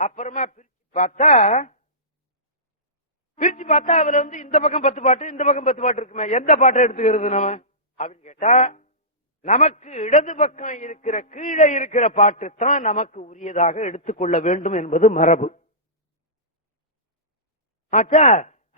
அப்புறமா பிரிச்சு பார்த்தா அதுல வந்து இந்த பக்கம் 10 பாட்டு, இந்த பக்கம் 10 பாட்டு இருக்குமே, எந்த பாட்டை எடுத்துக்கிறது நம்ம அப்படின்னு கேட்டா, நமக்கு இடது பக்கம் இருக்கிற கீழே இருக்கிற பாட்டு தான் நமக்கு உரியதாக எடுத்துக்கொள்ள வேண்டும் என்பது மரபு. ஆச்சா,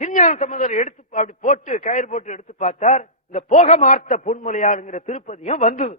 திருஞான சம்பந்தர் எடுத்து அப்படி போட்டு கயிறு போட்டு எடுத்து பார்த்தார். இந்த போக மார்த்த பொன்முலையாளுங்கிற திருப்பதியும் வந்தது.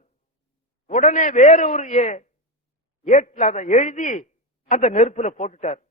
உடனே வேற ஒரு ஏட்ல அதை எழுதி அந்த நெருப்புல போட்டுட்டார்.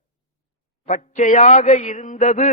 பச்சையாக இருந்தது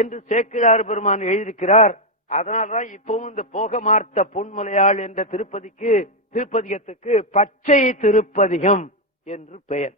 என்று சேக்கிழார் பெருமான் எழுதியிருக்கிறார். அதனால்தான் இப்பவும் இந்த போகமார்த்த பொன்முலையாள் என்ற திருப்பதிகத்துக்கு பச்சை திருப்பதிகம் என்று பெயர்.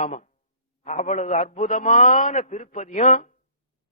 ஆமா, அவ்வளவு அற்புதமான திருப்பதிகம்.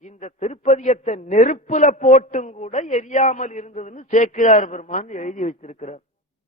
இந்த திருப்பதிகத்தை நெருப்புல போட்டும் கூட எரியாமல் இருந்ததுன்னு சேக்கிழார் பெருமான் எழுதி வச்சிருக்கிறார்.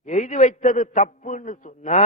எழுதி வைத்தது தப்புன்னு சொன்னா,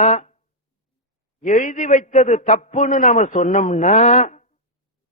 எழுதி வைத்தது தப்புன்னு நாம சொன்னோம்னா,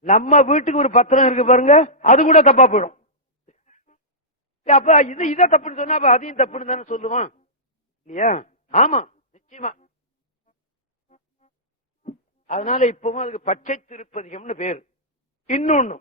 நம்ம வீட்டுக்கு ஒரு பத்திரம் இருக்கு பாருங்க, அது கூட தப்பா போயிடும். அப்ப இத தப்புன்னு சொன்னா அப்ப அதையும் தப்புன்னு தானே சொல்லுவான் இல்லையா? ஆமா, நிச்சயமா. அதனால இப்பவும் அதுக்கு பச்சை திருப்பதிகம்னு பேரு. இன்னொன்னு,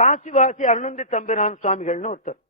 காசிவாசி அருணந்தி தம்பிரான் சுவாமிகள்னு ஒருத்தர்,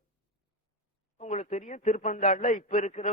உங்களுக்கு தெரியும், திருப்பந்தாடுல இப்ப இருக்கிற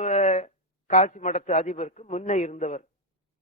காசி மடத்து அதிபருக்கு முன்ன இருந்தவர்.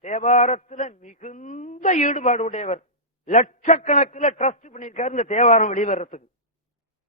தேவாரத்துல மிகுந்த ஈடுபாடு உடையவர். லட்சக்கணக்கில் ட்ரஸ்ட் பண்ணிருக்காரு இந்த தேவாரம் வெளிவரத்துக்கு.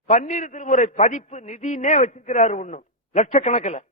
12 திருமுறை பதிப்பு நிதினே வச்சிருக்கிறாரு. ஒண்ணும் லட்சக்கணக்கில்.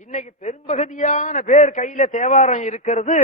இன்னைக்கு பெரும்பகுதியான பேர் கையில தேவாரம் இருக்கிறது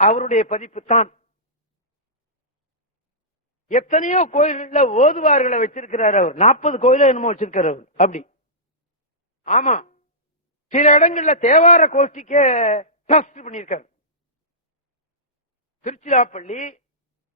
அவருடைய பதிப்பு தான். எத்தனையோ கோயில்கள்ல ஓதுவார்களை வச்சிருக்கிறார் அவர். 40 கோயில என்னமோ வச்சிருக்காரு அவர். அப்படி ஆமா, சில இடங்கள்ல தேவார கோஷ்டிக்கே ட்ரஸ்ட் பண்ணிருக்காரு. திருச்சிராப்பள்ளி,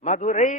மதுரை,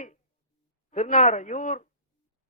திருநாரையூர்,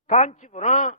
காஞ்சிபுரம்,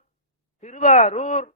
திருவாரூர்,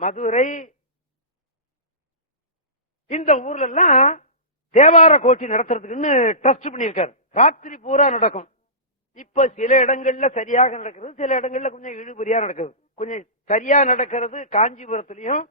மதுரை, இந்த ஊர்ல எல்லாம் தேவார கோஷ்டி நடத்துறதுக்குன்னு ட்ரஸ்ட் பண்ணிருக்காரு. ராத்திரி பூரா நடக்கும். இப்ப சில இடங்கள்ல சரியாக நடக்கிறது, சில இடங்கள்ல கொஞ்சம் இழுபறியா நடக்குது. கொஞ்சம் சரியா நடக்கிறது காஞ்சிபுரத்திலையும்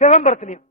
சிதம்பரத்திலையும்.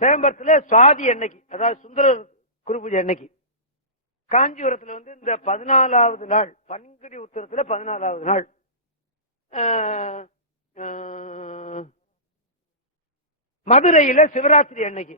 சிதம்பரத்துல சுவாதி அன்னைக்கு, அதாவது சுந்தர குருபூஜை அன்னைக்கு. காஞ்சிபுரத்துல வந்து இந்த 14வது நாள், பங்குனி உத்திரத்துல 14வது நாள், மதுரையில சிவராத்திரி அன்னைக்கு,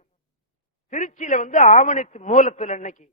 திருச்சியில வந்து ஆவணி மூலத்தில் அன்னைக்கு,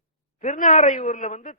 திருநாரையூர்ல வந்து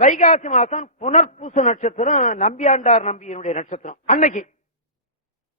வைகாசி மாசம் புனர்பூச நட்சத்திரம் நம்பியாண்டார் நம்பியினுடைய நட்சத்திரம் அன்னைக்கு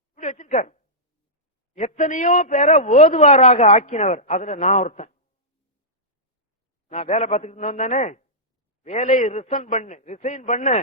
இப்படி வச்சிருக்காரு. எத்தனையோ பேரை ஓதுவாராக ஆக்கினவர். அதுல நான் ஒருத்தன். நான் வேலை பார்த்துக்கிட்டு வந்தானே, வேலையை ரிசைன் பண்ணு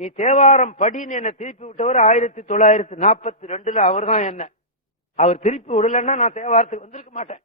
நீ தேவாரம் படின்னு என்ன திருப்பி விட்டவர் 1942 அவர் தான் என்ன. அவர் திருப்பி விடலன்னா நான் தேவாரத்துக்கு வந்திருக்க மாட்டேன்.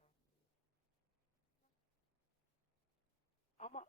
ஆமா,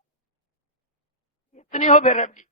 எத்தனையோ பேர் அப்படி.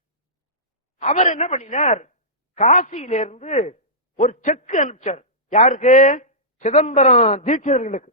அவர் என்ன பண்ணினார், காசியிலிருந்து ஒரு செக் அனுப்பிச்சார். யாருக்கு? சிதம்பரம் தீட்சிதர்களுக்கு.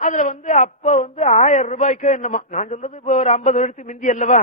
அதுல வந்து அப்ப வந்து 1000 ரூபாய்க்கு என்னமா, நான் சொல்றது இப்ப ஒரு 50 வருஷத்துக்கு மிந்தி அல்லவா,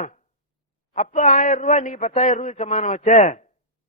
அப்ப 1000 ரூபாய் இன்னைக்கு 10,000 ரூபாய் சமானம் வச்ச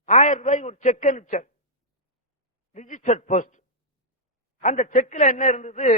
1000 ரூபாய்க்கு ஒரு செக் அனுப்பிச்சார், ரிஜிஸ்டர்ட் போஸ்ட். அந்த செக்ல என்ன இருந்தது,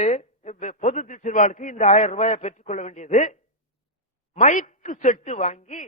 பொது தீட்சிதர்களுக்கு இந்த 1000 ரூபாயை பெற்றுக்கொள்ள வேண்டியது, மைக்கு செட்டு வாங்கி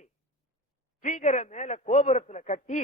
ஸ்பீக்கரை மேல கோபுரத்துல கட்டி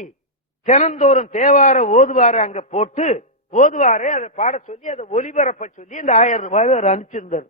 தினந்தோறும் தேவார ஓதுவார அங்க போட்டு ஓதுவாரே அதை பாட சொல்லி அதை ஒலிபரப்ப சொல்லி இந்த 1000 ரூபாய் அவர் அனுப்பிச்சிருந்தார்.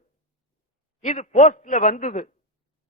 இது போஸ்ட்ல வந்தது.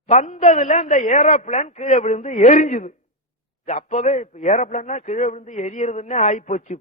வந்ததுல அந்த ஏரோப்ளான் கீழே விழுந்து எரிஞ்சுது. அப்பவே இப்ப ஏரோப்ளான்னா கீழே விழுந்து எரியறதுன்னு ஆகி போச்சு.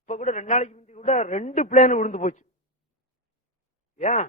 இப்ப கூட 2 நாளைக்கு முந்தி கூட 2 பிளேன் விழுந்து போச்சு. ஏன்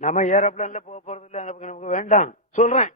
நம்ம ஏரோப்ளான்ல போக போறது இல்ல, நமக்கு வேண்டாம் சொல்றேன்.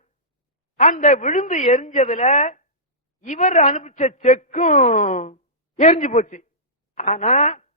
அந்த விழுந்து எரிஞ்சதுல இவர் அனுப்பிச்ச செக்கும் எரிஞ்சு போச்சு. ஆனா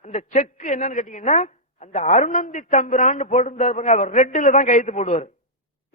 அந்த செக் என்னன்னு கேட்டீங்கன்னா, அந்த அருணந்தி தம்பிரான்னு போட்டிருந்தாரு, அவர் ரெட்ல தான் கையெழுத்து போடுவார்,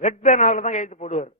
ரெட் பேனால தான் கையெழுத்து போடுவார்.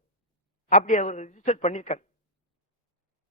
அப்படி அவர் ரிஜிஸ்டர் பண்ணிருக்காரு.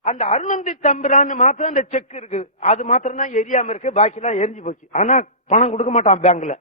அந்த அருணந்தி தம்பிரான்னு மாத்திரம் அந்த செக் இருக்கு, அது மாத்திரம் தான் எரியாம இருக்கு, பாக்கி எல்லாம் எரிஞ்சு போச்சு. ஆனா பணம் கொடுக்க மாட்டான் பேங்க்ல.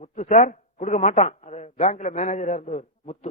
முத்து சார் கொடுக்க மாட்டான். அது பேங்க்ல மேனேஜரா இருந்தவர் முத்து.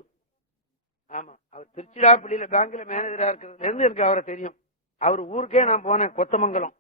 ஆமா, அவர் திருச்சிராப்பள்ளியில பேங்க்ல மேனேஜரா இருக்கிறதுல இருந்து எனக்கு அவரை தெரியும். அவர் ஊருக்கே நான் போனேன், கொத்தமங்கலம்.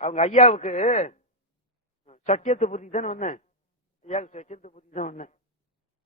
அவங்க ஐயாவுக்கு சத்தியத்தை புத்தி தானே வந்தேன், ஐயாவுக்கு சத்தியத்தை புத்தி தான் வந்தேன்.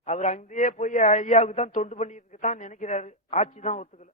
அவர் அங்கேயே போய் ஐயாவுக்கு தான் தொண்டு பண்ணிட்டு தான் நினைக்கிறாரு, ஆட்சி தான் ஒத்துக்கல.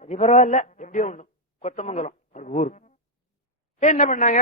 சரி பரவாயில்ல, எப்படியோ ஒண்ணு. கொத்தமங்கலம் ஊரு என்ன பண்ணாங்க,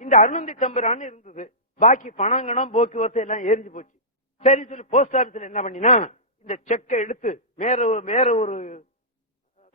இந்த அருணந்தி தம்பிரான்னு இருந்தது, பாக்கி பணங்கணம் போக்குவரத்து எல்லாம் எரிஞ்சு போச்சு. சரி சொல்லி போஸ்ட் ஆபீஸ்ல என்ன பண்ணினா, இந்த செக்கை எடுத்து வேற ஒரு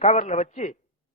கவர்ல வச்சு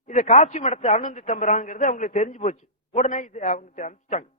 இதை காட்சி மடத்து அருணந்தி தம்பிராங்கிறது அவங்களுக்கு தெரிஞ்சு போச்சு. உடனே இது அவங்க அனுப்பிச்சிட்டாங்க.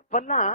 அப்பெல்லாம்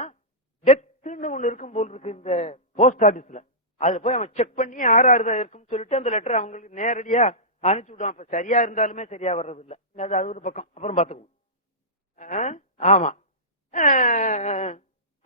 டெத்துன்னு ஒண்ணு இருக்கும் போல் இருக்கு இந்த போஸ்ட் ஆபீஸ்ல. அதுல போய் அவன் செக் பண்ணி யாராருதான் இருக்குன்னு சொல்லிட்டு அந்த லெட்டர் அவங்களுக்கு நேரடியா அனுப்பிச்சு விடுவான். அப்ப சரியா இருந்தாலுமே சரியா வர்றது இல்ல, அது ஒரு பக்கம், அப்புறம் பாத்துக்குவோம். ஆமா,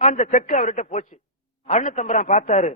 அந்த செக் அவர்கிட்ட போச்சு. அருணத்தம்பரான் பார்த்தாரு,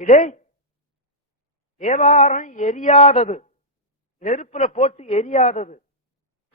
இடே தேவாரம் எரியாதது, நெருப்புல போட்டு எரியாதது,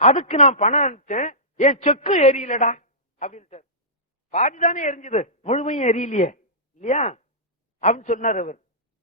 அதுக்கு நான் பணம் அனுப்பிச்சேன், என் செக்கு எரியலடா அப்படின்னு. பாதிதானே எரிஞ்சது, முழுமையும் எரியலையே இல்லையா அப்படின்னு சொன்னார் அவர்.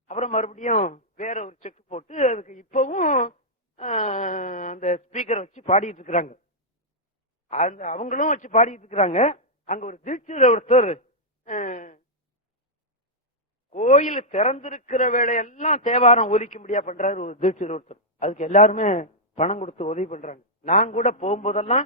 அப்புறம் மறுபடியும் வேற ஒரு செக் போட்டு அதுக்கு இப்பவும் அந்த ஸ்பீக்கரை வச்சு பாடிட்டு இருக்கிறாங்க. அவங்களும் வச்சு பாடிட்டு இருக்கிறாங்க. அங்க ஒரு தீட்சிதர் ஒருத்தர் கோயில் திறந்திருக்கிற வேலையெல்லாம் தேவாரம் ஒலிக்க முடியா பண்றாரு ஒரு தீட்சிதர் ஒருத்தர். அதுக்கு எல்லாருமே பணம் கொடுத்து உதவி பண்றாங்க. நான் கூட போகும்போதெல்லாம்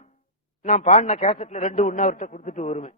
நான் பாடின கேசட்ல 2 ஒண்ணு அவர்கிட்ட கொடுத்துட்டு வருவேன்,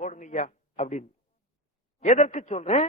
போடுங்க ஐயா அப்படின்னு. எதற்கு சொல்றேன்,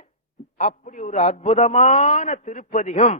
அப்படி ஒரு அற்புதமான திருப்பதிகம்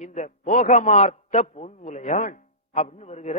இந்த போகமார்த்த பொன்முலையான் அப்படின்னு வருகிற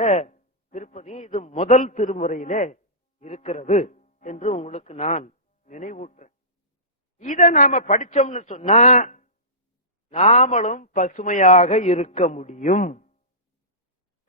திருப்பதி. இது முதல் திருமுறையிலே இருக்கிறது என்று உங்களுக்கு நான் நினைவூட்டுறேன். இத நாம படிச்சோம்னு சொன்னா நாமளும் பசுமையாக இருக்க முடியும்.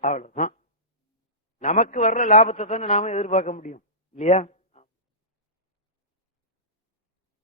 அவ்வளவுதான். நமக்கு வர்ற லாபத்தை தானே நாம எதிர்பார்க்க முடியும் இல்லையா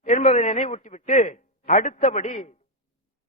என்பதை நினைவூட்டி விட்டு, அடுத்தபடி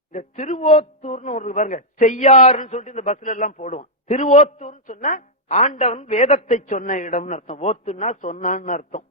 இந்த திருவோத்தூர்னு ஒரு பாருங்க, செய்யாருன்னு சொல்லிட்டு இந்த பஸ்ல எல்லாம் போடுவோம். திருவோத்தூர்னு சொன்னா ஆண்டவன் வேதத்தை சொன்ன இடம்னு அர்த்தம். ஓத்துன்னா சொன்னான்னு அர்த்தம்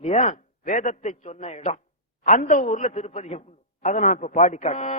இல்லையா, வேதத்தை சொன்ன இடம். அந்த ஊர்ல திருப்பதிகம், அதை நான் இப்ப பாடி காட்டுறேன்.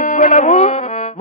இவ்வளவும்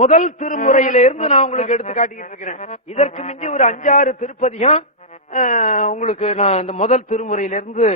முதல் திருமுறையில இருந்து நான் உங்களுக்கு எடுத்து காட்டிக்கிட்டு இருக்கிறேன். இதற்கு முந்தி ஒரு 5-6 திருப்பதிகம் உங்களுக்கு நான் இந்த முதல் திருமுறையில இருந்து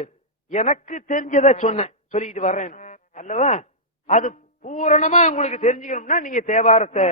எனக்கு தெரிஞ்சதை சொன்னேன், சொல்லிட்டு வர்றேன் அல்லவா. அது பூரணமா உங்களுக்கு தெரிஞ்சுக்கணும்னா நீங்க தேவாரத்தை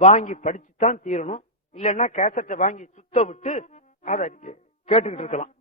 வாங்கி படிச்சுதான் தீரணும். இல்லன்னா கேசட்டை வாங்கி சுத்த விட்டு அதை கேட்டுக்கிட்டு இருக்கலாம்.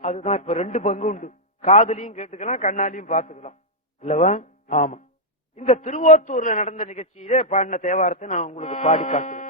அதுதான் இப்ப 2 பங்கு உண்டு. காதலையும் கேட்டுக்கலாம், கண்ணாலையும் பாத்துக்கலாம் அல்லவா. ஆமா, இந்த திருவோத்தூர்ல நடந்த நிகழ்ச்சியிலே பாடின தேவாரத்தை நான் உங்களுக்கு பாடி காட்டுவேன்.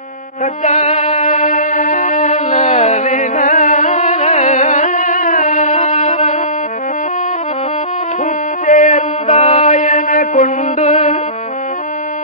கொண்டு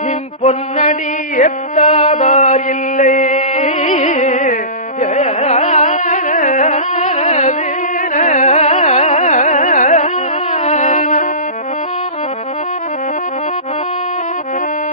நின் பொன்னடி எத்தாதார் இல்லை,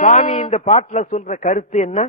சாமி இந்த பாட்டுல சொல்ற கருத்து என்ன?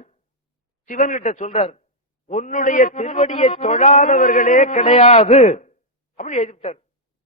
சிவன்கிட்ட சொல்றார், உன்னுடைய திருவடியை தொழாதவர்களே கிடையாது அப்படி எழுதிட்டார்.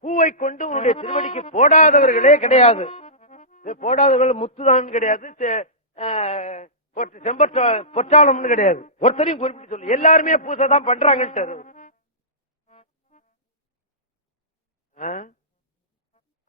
பூவை கொண்டு உன்னுடைய திருவடிக்கு போடாதவர்களே கிடையாது. போடாதவர்கள் முத்துதான் கிடையாது, பொற்றாளம் கிடையாது, ஒருத்தரையும் குறிப்பிட்டு சொல்லு. எல்லாருமே பூசை தான் பண்றாங்கன்ட்டு.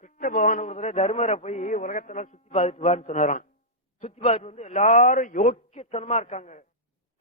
கிருஷ்ண பகவான் ஒரு தடவை தர்மரை போய் உலகத்தெல்லாம் சுத்தி பார்த்துட்டு வான்னு சொன்னாராம். சுத்தி பார்த்துட்டு வந்து எல்லாரும் யோக்கியத்தனமா இருக்காங்க,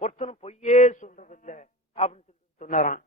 ஒருத்தனும் பொய்யே சொல்றது இல்ல அப்படின்னு சொல்லி சொன்னாராம்.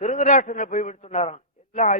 திருதராஷ்டிரனை போய் விட்டு சொன்னாராம், எல்லாம்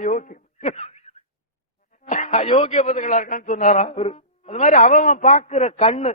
அயோக்கிய பதங்களா இருக்கான்னு சொன்னாராம். அது மாதிரி அவன் பாக்குற கண்ணு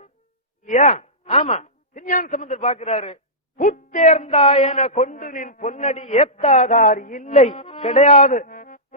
இல்லையா. ஆமா, திருஞான சம்பந்தர் பாக்குறாரு, பூத்தேர்ந்தாயன கொண்டு நின் பொன்னடி ஏத்தாதார் இல்லை கிடையாது,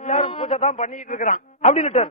எல்லாரும் பூஜை தான் பண்ணிட்டு இருக்கிறான் அப்படின்னு.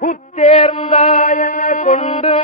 பூத்தேர்ந்தாயன கொண்டு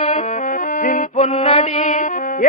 நின் பொன்னடி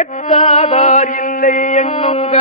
எத்தாதார் இல்லை என்னுங்க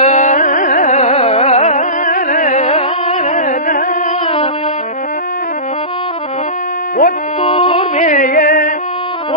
ஒத்தூர்மேய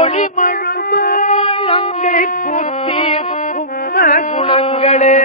ஒளிமழுவு அங்கை கூத்தி உம்ம குணங்களே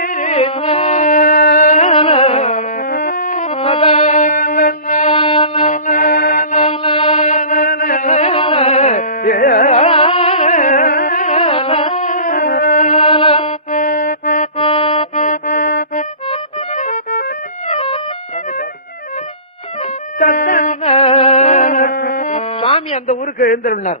சுவாமி அந்த ஊருக்கு எழுந்திருந்தார்.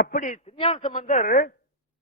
அப்படி திருஞான சம்பந்தர்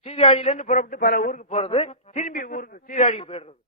சீர்காழியில இருந்து புறப்பட்டு பல ஊருக்கு போறது, திரும்பி ஊருக்கு சீர்காழிக்கு போயிடுறது,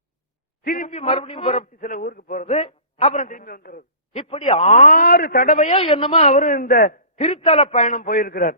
திரும்பி மறுபடியும் புறப்பட்டு சில ஊருக்கு போறது, அப்புறம் திரும்பி வந்துடுறது. இப்படி 6 தடவையோ என்னமோ அவரு இந்த திருத்தல பயணம் போயிருக்கிறார்.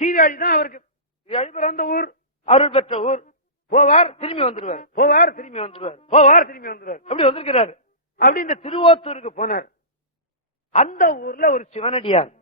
சீர்காழி தான் அவருக்கு சீர்காழி பிறந்த ஊர், அருள் பெற்ற ஊர். போவார் திரும்பி வந்துடுவார், போவார் திரும்பி வந்துடுவார், போவார் திரும்பி வந்துடுவார், அப்படி வந்திருக்கிறார். அப்படி இந்த திருவோத்தூருக்கு போனார். அந்த ஊர்ல ஒரு சிவனடியார்.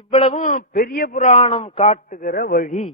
இவ்வளவும் பெரிய புராணம் காட்டுகிற வழி.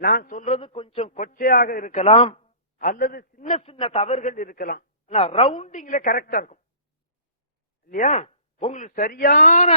நான் சொல்றது கொஞ்சம் கொச்சையாக இருக்கலாம், அல்லது சின்ன சின்ன தவறுகள் இருக்கலாம். ரவுண்டிங்ல கரெக்டா இருக்கும் இல்லையா. உங்களுக்கு சரியான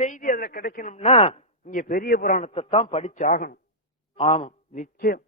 செய்தி அதுல கிடைக்கணும்னா இங்க பெரிய புராணத்தை தான் படிச்சாகணும். ஆமா, நிச்சயம்.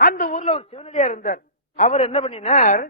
அந்த ஊர்ல ஒரு சிவனடியார் இருந்தார். அவர் என்ன பண்ணினார்,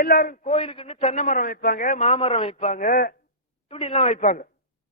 எல்லாரும் கோயிலுக்குன்னு தென்னை மரம் வைப்பாங்க, மாமரம் வைப்பாங்க, இப்படி எல்லாம் வைப்பாங்க,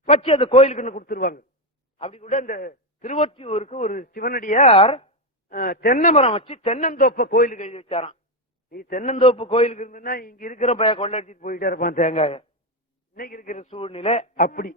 வச்சு அந்த கோயிலுக்குன்னு கொடுத்துருவாங்க. அப்படி கூட இந்த திருவொற்றியூருக்கு ஒரு சிவனடியார் தென்னை மரம் வச்சு தென்னந்தோப்ப கோயிலுக்கு எழுதி வச்சாராம். நீ தென்னந்தோப்பு கோயிலுக்கு இருந்துன்னா இங்க இருக்கிற பய கொள்ளடிச்சிட்டு போயிட்டே இருப்பான் தேங்காய். இன்னைக்கு இருக்கிற சூழ்நிலை அப்படி.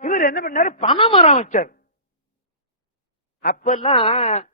இவர் என்ன பண்ணாரு, பனைமரம் வச்சார். அப்பெல்லாம்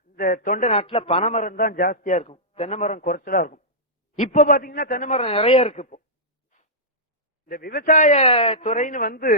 இந்த தொண்டை நாட்டுல பனைமரம் தான் ஜாஸ்தியா இருக்கும், தென்னை மரம் குறைச்சலா இருக்கும். இப்ப பாத்தீங்கன்னா தென்னை மரம் நிறைய இருக்கு. இப்போ இந்த விவசாய துறைன்னு வந்து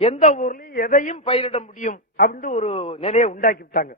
எந்த ஊர்லயும் எதையும் பயிரிட முடியும் அப்படின்னு ஒரு நிலையை உண்டாக்கி விட்டாங்க.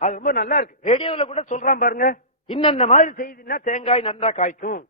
அது ரொம்ப நல்லா இருக்கு. ரேடியோல கூட சொல்றான் பாருங்க, இன்னந்த மாதிரி செய்தினா தேங்காய் நல்லா காய்க்கும்,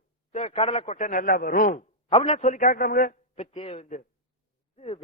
கடலை கொட்டை நல்லா வரும் அப்படின்னு சொல்லி காட்டுறாங்க.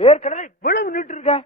வேர்க்கடலை இவ்வளவு நீட்டு இருக்கா,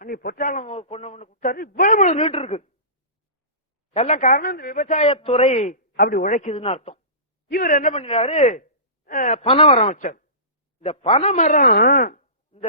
அன்னைக்கு பொற்றாளம் கொண்டு கொடுத்தாரு, இவ்வளவு நீட்டு இருக்கு. எல்லாம் காரணம் இந்த விவசாயத்துறை அப்படி உழைக்குதுன்னு அர்த்தம். இவர் என்ன பண்ணிடுறாரு, பனைமரம் வச்சார். இந்த பனைமரம் இந்த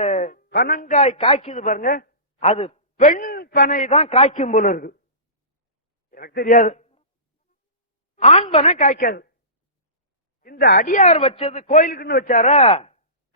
பனங்காய் காய்க்குது பாருங்க, அது பெண் பனை தான் காய்க்கும் போல இருக்கு. எனக்கு தெரியாது, ஆண் பனை காய்க்காது. இந்த அடியார் வச்சது கோயிலுக்குன்னு வச்சாரா,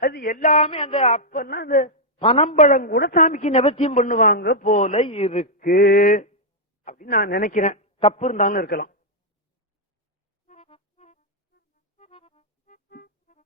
அது எல்லாமே அந்த அப்பன்னா அந்த பனம்பழம் கூட சாமிக்கு நிவர்த்தியம் பண்ணுவாங்க போல இருக்கு அப்படின்னு நான் நினைக்கிறேன். தப்பு இருந்தாலும் இருக்கலாம்.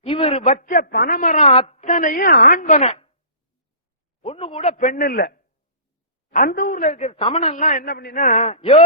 இவர் வச்ச பனைமரம் அத்தனையும் ஆண்பனை, ஒண்ணு கூட பெண் இல்ல. அந்த ஊர்ல இருக்கிற சமணம் எல்லாம் என்ன பண்ணினா, யோ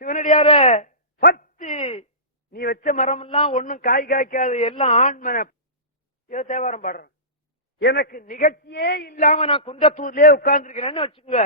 சிவனடியார 10 நீ வச்ச மரம் எல்லாம் ஒண்ணும் காய் காய்க்காது, எல்லாம் ஆண்மனை. தேவாரம் பாடுறேன், எனக்கு நிகழ்ச்சியே இல்லாம நான் குந்தத்தூர்லயே உட்கார்ந்து இருக்கிறேன்னு வச்சுக்கோங்க.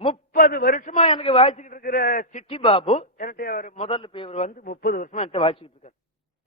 30 வருஷமா எனக்கு வாய்ச்சிக்கிட்டு இருக்கிற சிட்டி பாபு என்கிட்ட அவர் முதல்ல இவர் வந்து 30 வருஷமா என்கிட்ட வாய்ச்சிக்கிட்டு இருக்காரு.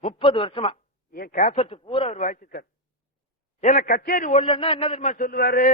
30 வருஷமா என் கேசட் பூரா அவர் வாய்ச்சிருக்காரு. எனக்கு கச்சேரி ஓடலன்னா என்ன தெரியுமா சொல்லுவாரு,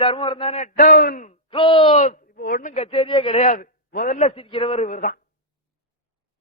தர்மபுரம் தானே டவுன் க்ளோஸ். இப்ப ஒண்ணும் கச்சேரியே கிடையாது. முதல்ல சிரிக்கிறவர் இவர் தான்.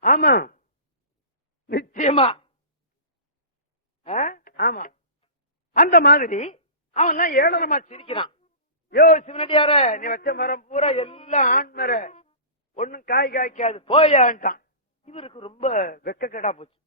ஆமா நிச்சயமா. ஆமா அந்த மாதிரி அவன் ஏளனமா சிரிக்கிறான். யோ சிவனடியார நீ வச்ச மரம் பூரா எல்லாம் ஆண்மர, ஒண்ணும் காய் காய்க்காது போயான்ட்டான். இவருக்கு ரொம்ப வெக்கக்கேடா போச்சு.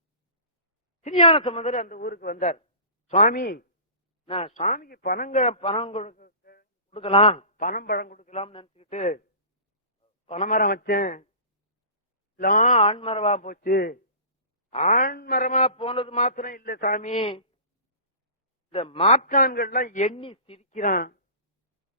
திருஞான சம்பந்தர் அந்த ஊருக்கு வந்தார். சுவாமி நான் சுவாமிக்கு பனம் கொடுக்கலாம், பனம்பழம் கொடுக்கலாம்னு நினைச்சுக்கிட்டு பனைமரம் வச்சேன், எல்லாம் ஆண்மரமா போச்சு. ஆண்மரமா போனது மாத்திரம் இல்ல சாமி, இந்த மாற்றான்கள்லாம் எண்ணி சிரிக்கிறான்,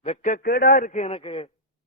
வெக்கக்கேடா இருக்கு எனக்கு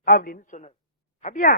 அப்படின்னு சொன்னார். அப்படியா,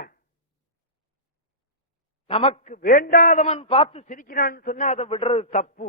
நமக்கு வேண்டாதவன் பார்த்து சிரிக்கிறான்னு சொன்னா அதை விடுறது தப்பு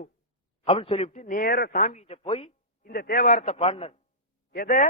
அப்படின்னு சொல்லிவிட்டு நேர சாமி கிட்ட போய் இந்த தேவாரத்தை பாடினார். எதை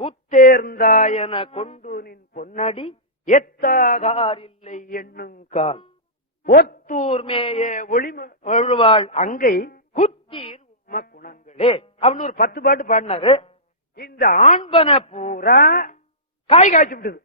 கூத்தேர்ந்தாயன கொண்டு நின் பொன்னடி எத்தாதார் இல்லை எண்ணுங்கால் ஒத்தூர் மேய ஒளிவாள் அங்கை குத்தீர் உண்ம குணங்களே அப்படின்னு ஒரு 10 பாட்டு பாடினாரு. இந்த ஆண்பனை பூரா காய் காய்ச்சி விட்டது.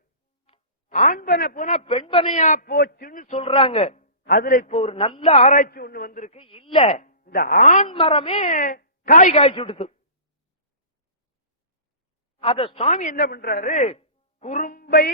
ஆண்பனை பூரா பெண்பனையா போச்சுன்னு சொல்றாங்க. அதுல இப்ப ஒரு நல்ல ஆராய்ச்சி ஒண்ணு வந்திருக்கு. இல்ல, இந்த ஆண் மரமே காய் காய்ச்சி விடுது. அத சுவாமி என்ன பண்றாரு, குறும்பை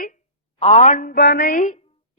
ஆண்பனை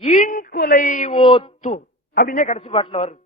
ஈன்குலை ஓத்து அப்படின்னே கடைசி பாட்டுல வருது.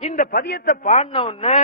இந்த பதியத்தை பாடின உடனே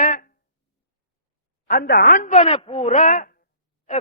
அந்த ஆண்பனை பூரா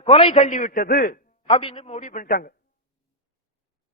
கொலை தள்ளி விட்டது அப்படின்னு முடிவு பண்ணிட்டாங்க.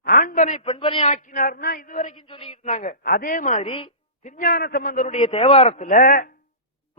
ஆண்பனை பெண்பனை ஆக்கினார்னா இதுவரைக்கும் சொல்லிட்டு இருந்தாங்க. அதே மாதிரி திருஞான சம்பந்தருடைய தேவாரத்துல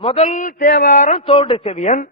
முதல் தேவாரம் தோடு செவியன்,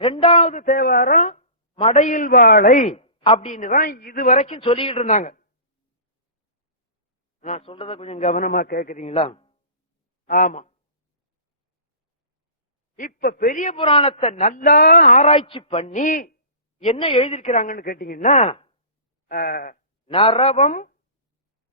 2வது தேவாரம் மடையில் வாழை அப்படின்னு தான் இதுவரைக்கும் சொல்லிட்டு இருந்தாங்க. நான் சொல்றத கொஞ்சம் கவனமா கேக்குறீங்களா? ஆமா, இப்ப பெரிய புராணத்தை நல்லா ஆராய்ச்சி பண்ணி என்ன எழுதியிருக்கிறாங்கன்னு கேட்டீங்கன்னா, நரவம்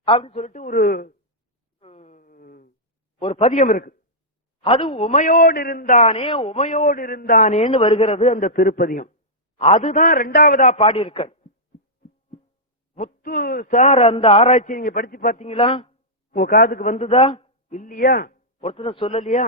அப்படின்னு சொல்லிட்டு ஒரு பதியம் இருக்கு. அது உமையோடு இருந்தானேன்னு வருகிறது அந்த திருப்பதியம். அதுதான் 2வதா பாடி இருக்க. முத்து சார் அந்த ஆராய்ச்சி நீங்க படிச்சு பாத்தீங்களா? உங்க காதுக்கு வந்ததா இல்லையா? ஒருத்தர் சொல்லலையா?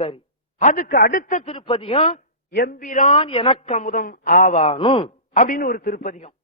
சரி, அதுக்கு அடுத்த திருப்பதியம் எம்பிரான் எனக்கு அமுதம் ஆவானும் அப்படின்னு ஒரு திருப்பதியம்.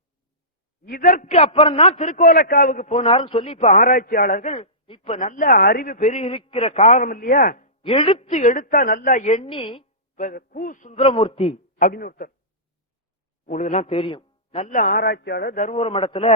இதற்கு அப்புறம் தான் திருக்கோலக்காவுக்கு போனாருன்னு சொல்லி இப்ப ஆராய்ச்சியாளர்கள் இப்ப நல்ல அறிவு பெருகிருக்கிற காலம் இல்லையா, எடுத்தா நல்லா எண்ணி கு சுந்தரமூர்த்தி அப்படின்னு ஒருத்தர், உங்களுக்கு எல்லாம் தெரியும், நல்ல ஆராய்ச்சியாளர், தருமபுரம் மடத்துல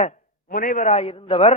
முனைவராயிருந்தவர்,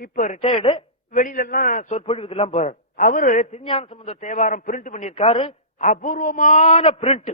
இப்ப ரிட்டையர்டு, வெளியில எல்லாம் சொற்பொழிவுக்கு எல்லாம் போறார். அவரு திருஞான சம்பந்த தேவாரம் பிரிண்ட் பண்ணிருக்காரு. அபூர்வமான பிரிண்ட்,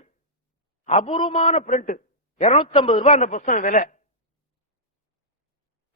250 ரூபாய் அந்த புத்தகம் விலை.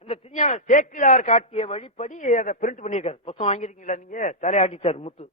அந்த திருஞான சேக்கிழார் காட்டிய வழிப்படி அதை பிரிண்ட் பண்ணிருக்காரு. புத்தகம் வாங்கிருக்கீங்களா நீங்க? தலையாட்டிட்டார் முத்து.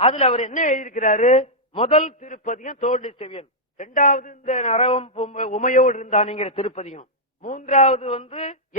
அதுல அவர் என்ன எழுதியிருக்கிறாரு, முதல் திருப்பதியும் தோல்வி செவியன், 2வது இந்த நரவம் உமையோடு இருந்தானுங்கிற திருப்பதியும், 3வது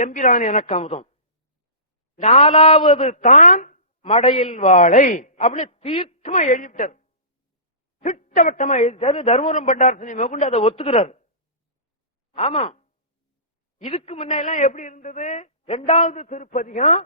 எம்பிரான் எனக்கு அமுதம், 4வது தான் மடையில் வாழை அப்படின்னு தீர்க்கமா எழுதிட்டார். திட்டவட்டமா எழுதிட்டாரு. தருமபுரம் பண்டாரசனி மேற்கொண்டு அதை ஒத்துக்கிறாரு. ஆமா, இதுக்கு முன்னெல்லாம் எப்படி இருந்தது, 2வது திருப்பதியும்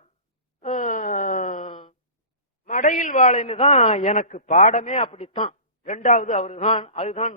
மடையில் வாழைன்னு தான் எனக்கு பாடமே, அப்படித்தான் 2வது அவருதான், அதுதான்.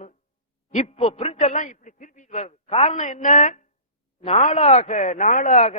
இப்போ பிரிண்ட் எல்லாம் இப்படி திருப்பி வருது. காரணம் என்ன, நாளாக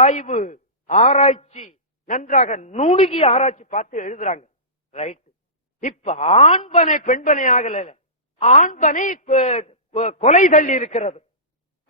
ஆய்வு ஆராய்ச்சி நன்றாக நுணுகி ஆராய்ச்சி பார்த்து எழுதுறாங்க. ரைட், இப்ப ஆண்பனை பெண்பனை ஆகல, ஆண்பனை கொலை தள்ளி இருக்கிறது.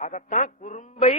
அதத்தான் குறும்பை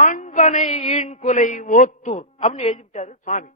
ஆண்பனை ஈண்குலை ஓத்தூர் அப்படின்னு எழுதிவிட்டாரு சுவாமி.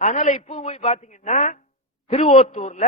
அதனால இப்ப போய் பாத்தீங்கன்னா திருவோத்தூர்ல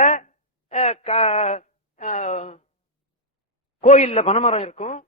கோயில்ல பனைமரம் இருக்கும்.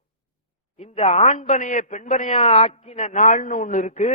இந்த ஆண்பனைய பெண்பனையா ஆக்கின நாள்னு ஒண்ணு இருக்கு.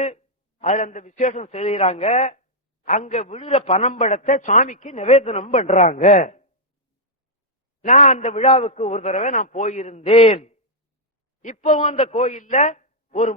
அதுல அந்த விசேஷம் செய்யறாங்க. அங்க விழுற பனம்பழத்தை சுவாமிக்கு நிவேதனம் பண்றாங்க. நான் அந்த விழாவுக்கு ஒரு தடவை நான் போயிருந்தேன். இப்பவும் அந்த கோயில்ல ஒரு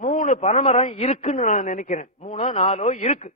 மூணு பனைமரம் இருக்குன்னு நான் நினைக்கிறேன். 3 4 இருக்கு.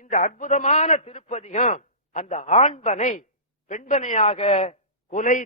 இந்த அற்புதமான திருப்பதிகம் அந்த ஆண்பனை பெண்பனையாக கொலை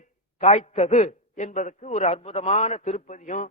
காய்த்தது என்பதற்கு ஒரு அற்புதமான திருப்பதிகம்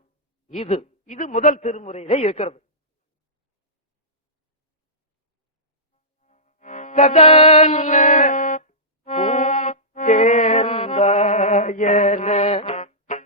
இது. இது முதல் திருமுறையிலே இருக்கிறது.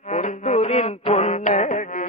பொண்டூரின் பொன்னடி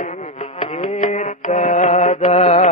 ஏற்காதாரில்லை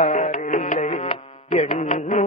எண்ணும்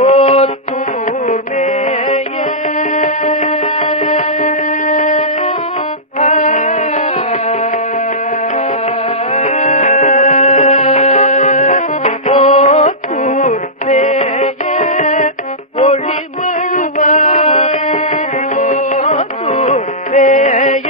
ஓத்தூர் மேய ஓத்தூர் மேய ஒளிமழுவாய் ஓத்தூர் மேய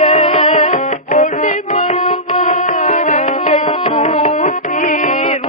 ஒளிமழுவாய் கூத்தீர்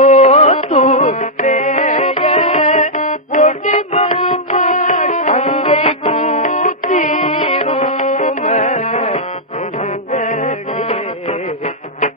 ஓத்தூர் மேய ஒளிமழுவாய் அங்கே கூத்தீரும்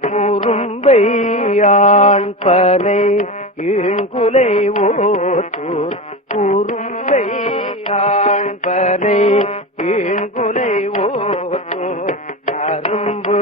குறும்பை ஆண்பனை ஈண்குலை ஓத்தூர் குறும்பை ஆண்பனை ஈண்குலை ஓத்தூர் அரும்பு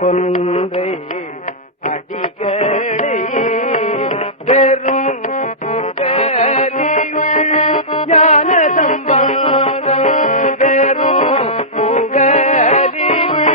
கொன்றை அடிகளை பெரும் புகழியுள் ஞான சம்பந்தம் பெரும் புகழியுள்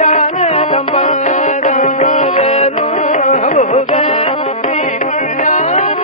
ஞான சம்பந்தம் பெரும் புகழியுள் ஞான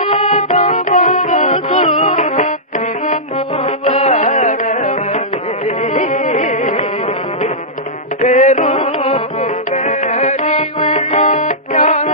சம்பந்தம் பெரும் புகழியுள் ஞான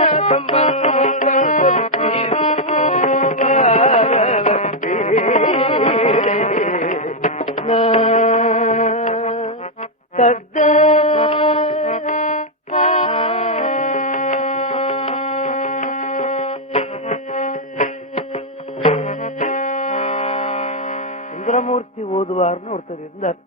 சுந்தரமூர்த்தி ஓதுவார்னு ஒருத்தர் இருந்தார்.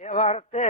தேவாரத்தை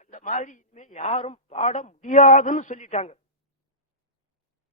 அந்த மாதிரி இனிமே யாரும் பாட முடியாதுன்னு சொல்லிட்டாங்க.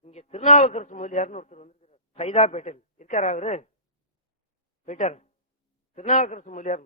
இங்க திருநாவுக்கரசு முதலியார்னு ஒருத்தர் வந்திருக்கிறார். சைதாப்பேட்டையில் இருக்காரு. அவரு போயிட்டாரு. திருநாவுக்கரசு முதலியார்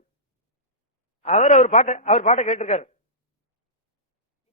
அவர் பாட்டை கேட்டிருக்காரு.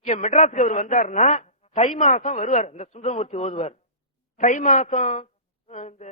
இங்க மெட்ராஸுக்கு அவர் வந்தாருன்னா தை மாசம் வருவார். இந்த சுந்தரமூர்த்தி ஓதுவார். தை மாசம் இந்த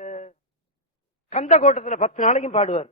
கந்த கோட்டத்துல 10 நாளைக்கும் பாடுவார்.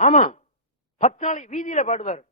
ஆமா, 10 நாளைக்கு வீதியில பாடுவார்.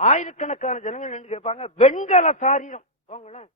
ஆயிரக்கணக்கான ஜனங்கள் நின்று கேட்பாங்க. வெண்கல சாரீரம் போங்களேன்,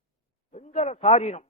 வெண்கல சாரீரம்.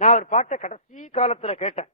நான் அவர் பாட்டை கடைசி காலத்துல கேட்டேன்.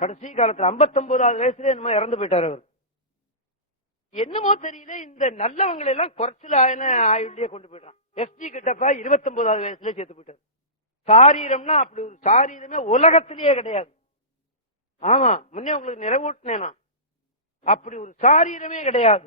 கடைசி காலத்துல 59வது வயசுல என்னமோ இறந்து போயிட்டார் அவர். என்னமோ தெரியல, இந்த நல்லவங்களை எல்லாம் குறைச்சல ஆயுள்லயே கொண்டு போயிட்டான். எஸ்டி கிட்டப்பா 29வது வயசுல சேர்த்து போயிட்டார். சாரீரம்னா அப்படி ஒரு சாரீரமே உலகத்திலேயே கிடையாது. ஆமா, முன்னே உங்களுக்கு நிறைவூட்டினேனா, அப்படி ஒரு சாரீரமே கிடையாது.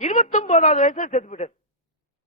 29வது வயசுல சேர்த்து போயிட்டார்.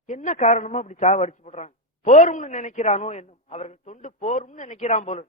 என்ன காரணமோ அப்படி சாவடிச்சு போடுறாங்க. போரும்னு நினைக்கிறானோ என்ன, அவர்கள் தொண்டு போரும்னு நினைக்கிறான் போல.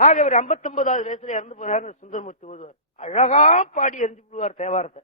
ஆக அவர் 59வது வயசுல இறந்து போனார். சுந்தரமூர்த்தி ஓதுவார். அழகா பாடி எரிஞ்சு விடுவார் தேவாரத்தை.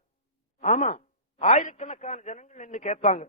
ஆமா, ஆயிரக்கணக்கான ஜனங்கள் நின்று கேட்பாங்க.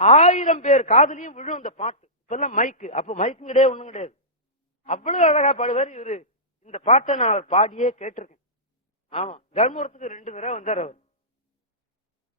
1000 பேர் காதலியும் விழும் அந்த பாட்டு. இப்பெல்லாம் மைக்கு, அப்ப மைக்கும் கிடையாது, ஒண்ணும் கிடையாது. அவ்வளவு அழகா பாடுவார் இவரு. இந்த பாட்டை நான் அவர் பாடியே கேட்டிருக்கேன். ஆமா, தர்மபுரத்துக்கு 2 தடவை வந்தார் அவர்.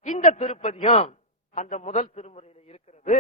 இந்த திருப்பதியும் அந்த முதல் திருமுறையில இருக்கிறது.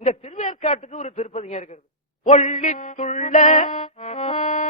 இந்த திருவேற்காட்டுக்கு ஒரு திருப்பதிகம் இருக்கிறது. ஒள்ளித்துள்ள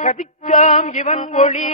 கதிக்காம் இவன் ஒளி.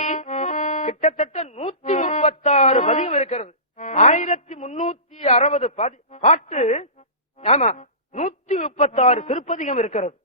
கிட்டத்தட்ட 136 பதிகம் இருக்கிறது. 1360 பாட்டு. ஆமா, 136 திருப்பதிகம் இருக்கிறது.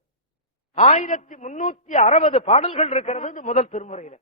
1360 பாடல்கள் இருக்கிறது இந்த முதல் திருமுறையில.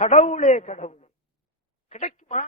கடவுளே கடவுளே, கிடைக்குமா?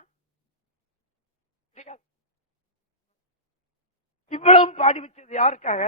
இவ்வளவு பாடி வச்சது யாருக்காக?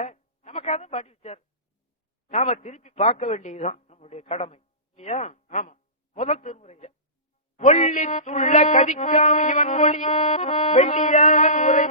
நமக்காக தான் பாடி வச்சார். நாம திருப்பி பார்க்க வேண்டியதுதான் நம்முடைய கடமை இல்லையா? ஆமா, முதல் திருமுறையில ஒள்ளித்துள்ள கதிக்காம இவன் ஒளி வெள்ளியான் உரை.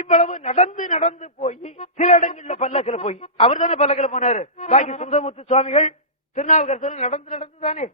இவ்வளவு நடந்து நடந்து போய் சில இடங்கள்ல பல்லக்கில போய், அவர் தானே பல்லக்கில போனாரு. பாக்கி சுந்தரமுத்து சுவாமிகள் திருநாவுக்கரசர் நடந்து நடந்து தானே.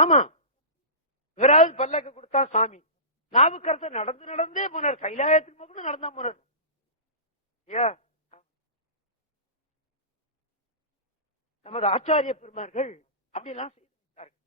ஆமா, இவராவது பல்லக்கு கொடுத்தா சாமி. நாவுக்கரசர் நடந்து நடந்தே போனார். கைலாயத்துக்கு கூட நடந்தா போனார். நமது ஆச்சாரிய பெருமார்கள் அப்படியெல்லாம் செய்தார்கள்.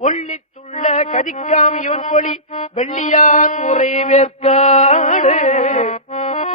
ஒள்ளித்துள்ள கதிக்காம் இவன் ஒளி வெள்ளியார் உரை வேற்காடு.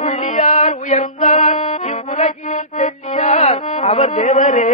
உள்ளியார் உயர்ந்தார் இவ்வுலகில் தெள்ளியார் அவர் தேவரே.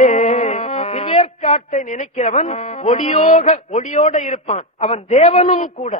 திருவேற்காட்டை நினைக்கிறவன் ஒளியோட இருப்பான். அவன் தேவனும் கூட.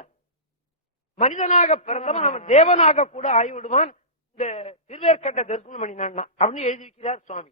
மனிதனாக பிறந்தவன் அவன் தேவனாக கூட ஆகிவிடுவான். இந்த திருவேற்காட்டை தரிசனம் பண்ணினான் அப்படின்னு எழுதி வைக்கிறார் சுவாமி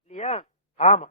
இல்லையா? ஆமா.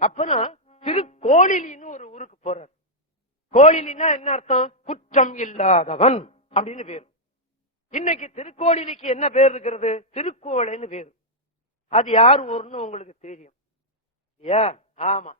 அப்பனா திருக்கோளிலின்னு ஒரு ஊருக்கு போறார். கோளிலின்னா என்ன அர்த்தம்? குற்றம் இல்லாதவன் அப்படின்னு பேரு. இன்னைக்கு திருக்கோளிலிக்கு என்ன பேர் இருக்கிறது? திருக்கோளைன்னு பேரு. அது யார் ஊர்னு உங்களுக்கு தெரியும். ஆமா,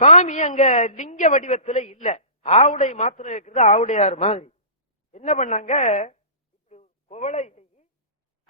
சுவாமி அங்க லிங்க வடிவத்துல இல்ல, ஆவுடை மாத்திரம் இருக்கிறது. ஆவுடையார் மாதிரி என்ன பண்ணாங்க, குவளை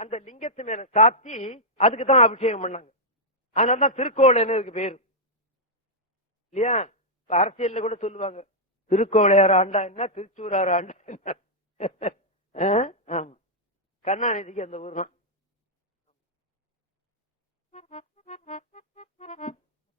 அந்த லிங்கத்து மேல சாத்தி அதுக்குதான் அபிஷேகம் பண்ணாங்க. அதனாலதான் திருக்கோளைன்னு இருக்கு பேரு இல்லையா? அரசியல்ல கூட சொல்லுவாங்க, திருக்கோளையார் ஆண்டா என்ன, திருச்சூரார் ஆண்டா என்ன. கருணாநிதிக்கு அந்த ஊர் தான்.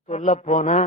சொல்ல போனா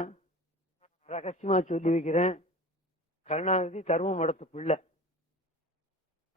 ரகசியமா சொல்லி வைக்கிறேன், கருணாநிதி தர்ம மடத்து பிள்ளை.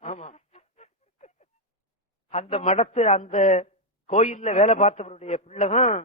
ஆமா, அந்த மடத்து அந்த கோயில்ல வேலை பார்த்தவருடைய பிள்ளைதான்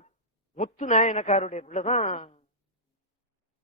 முத்து நாயனக்காருடைய பிள்ளைதான்.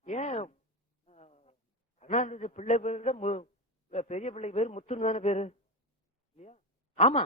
ஏன் கருணாநிதி பிள்ளை பேரு பெரிய பிள்ளை பேரு முத்துன்னு தானே பேரு? ஆமா,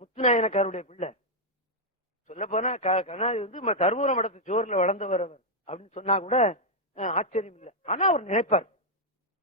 முத்து நாயனக்காருடைய பிள்ளை. சொல்ல போனா கருணாநிதி தருமபுர மடத்து ஜோர்ல வளர்ந்தவர் அவர் அப்படின்னு சொன்னா கூட ஆச்சரியம் இல்லை. ஆனா அவர் நினைப்பார்.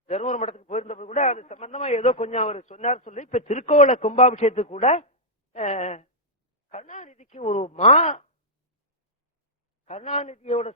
தருமபுர மடத்துக்கு போயிருந்தப்ப கூட அது சம்பந்தமா ஏதோ கொஞ்சம் அவர் சொன்னார் சொல்லி. இப்ப திருக்கோவில கும்பாபிஷேகத்துக்கு கூட கருணாநிதிக்கு ஒரு கருணாநிதியோட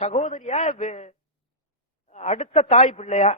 சகோதரியா அடுத்த தாய் பிள்ளையா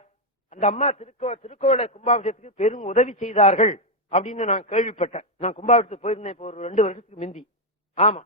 அந்த அம்மா திருக்கோவில கும்பாபிஷேகத்துக்கு பெரும் உதவி செய்தார்கள் அப்படின்னு நான் கேள்விப்பட்டேன். நான் கும்பாபிஷேகத்துக்கு போயிருந்தேன் இப்போ ஒரு 2 வருஷத்துக்கு முந்தி. ஆமா,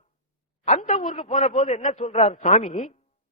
அந்த ஊருக்கு போன போது என்ன சொல்றாரு சாமி,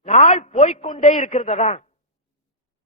நாள் போய்கொண்டே இருக்கிறதா.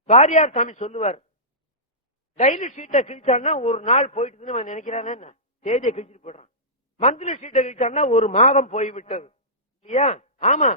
வாரியார் சாமி சொல்லுவார், டெய்லி ஷீட்டை கிழிச்சான்னா ஒரு நாள் போயிட்டுன்னு நினைக்கிறானே, தேதியை கிழிச்சிட்டு போடுறான். மந்த்லி ஷீட்டை கிழிச்சான்னா ஒரு மாதம் போய்விட்டது இல்லையா? ஆமா,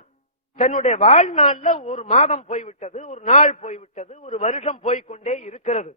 தன்னுடைய வாழ்நாள்ல ஒரு மாதம் போய்விட்டது, ஒரு நாள் போய்விட்டது, ஒரு வருஷம் போய்கொண்டே இருக்கிறது.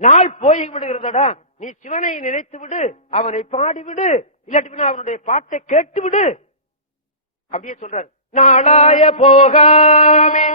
நாள் போய் விடுகிறதடா, நீ சிவனை நினைத்து விடு, அவனை பாடிவிடு, இல்லாட்டி அவனுடைய பாட்டை கேட்டு விடு அப்படியே சொல்றாரு. நாளாய போகாமே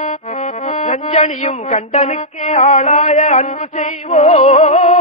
நஞ்சனியும் கண்டனுக்கே ஆளாய அன்பு செய்வோம்.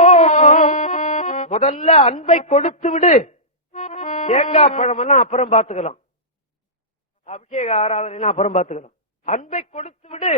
முதல்ல அன்பை கொடுத்து விடு. தேங்காய் பழமெல்லாம் அப்புறம் பாத்துக்கலாம், அபிஷேக ஆராதனை அப்புறம் பாத்துக்கலாம். அன்பை கொடுத்து விடு.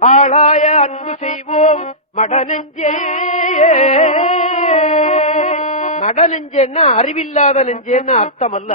ஆளாய அன்பு செய்வோம் மடநெஞ்சே. மடநெஞ்சேன்னா அறிவில்லாத நெஞ்சேன்னு அர்த்தம் அல்ல.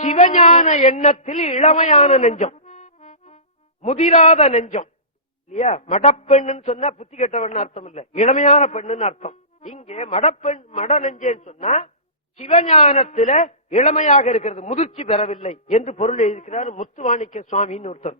சிவஞான எண்ணத்தில் இளமையான நெஞ்சம், முதிராத நெஞ்சம் இல்லையா? மடப்பெண்ணு சொன்னா புத்தி கெட்டவன் அர்த்தம் இல்ல, இளமையான பெண்ணுன்னு அர்த்தம். இங்கே மடப்பெண் மட நெஞ்சேன்னு சொன்னா சிவஞானத்துல இளமையாக இருக்கிறது, முதிர்ச்சி பெறவில்லை என்று பொருள் எழுதிக்கிறார் முத்துவாணிக்க சுவாமின்னு ஒருத்தர்.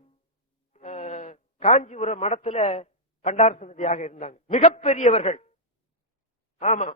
காஞ்சிபுரம் மடத்துல பண்டாரசதியாக இருந்தாங்க, மிகப்பெரியவர்கள். ஆமா,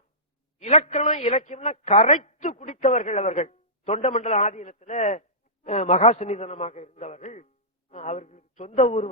இலக்கணம் இலக்கியம்னா கரைத்து குடித்தவர்கள் அவர்கள். தொண்டமண்டல ஆதீனத்துல மகாசன்னிதானமாக இருந்தவர்கள். அவர்களுக்கு சொந்த ஊர்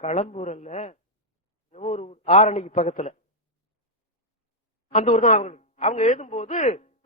களம்பூர் அல்ல, ஒரு ஆரணிக்கு பக்கத்துல அந்த ஊர் தான் அவங்களுக்கு. அவங்க எழுதும் போது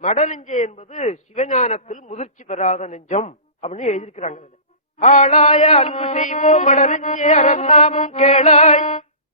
மடநெஞ்சே என்பது சிவஞானத்தில் முதிர்ச்சி பெறாத நெஞ்சம் அப்படின்னு எழுதியிருக்கிறாங்க. ஆளாய அன்பு செய்வோம் மடநெஞ்சே அரண்நாமும் கேளாய்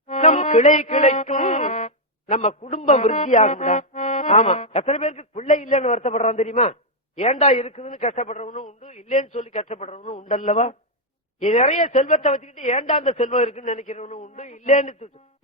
நம் கிளை கிளைக்கும் நம்ம குடும்பம் விருத்தி ஆகும்டா. ஆமா, எத்தனை பேருக்கு பிள்ளை இல்லைன்னு வருத்தப்படுறான் தெரியுமா? ஏண்டா இருக்குதுன்னு கஷ்டப்படுறவனும் உண்டு, இல்லைன்னு சொல்லி கஷ்டப்படுறவனும் உண்டல்லவா? நிறைய செல்வத்தை வச்சுக்கிட்டு ஏண்டா அந்த செல்வம் இருக்குன்னு நினைக்கிறவனும் உண்டு, இல்லைன்னு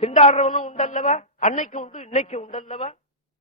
திண்டாடுறவனும் உண்டல்லவா? அன்னைக்கு உண்டு, இன்னைக்கு உண்டல்லவா?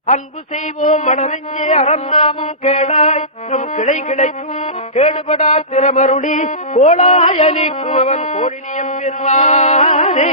அன்பு செய்வோம் மடநெஞ்சே அரண்நாமும் கேளாய் நம் கிளை கிளைக்கும் கேடுபடா திறமருளி கோளாயலிக்கும் அவன் கோழிலியம் பெறுவானே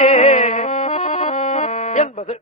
என்பது.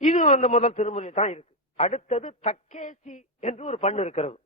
இது அந்த முதல் திருமுறை தான் இருக்கு. அடுத்தது தக்கேசி என்று ஒரு பண்ணு இருக்கிறது.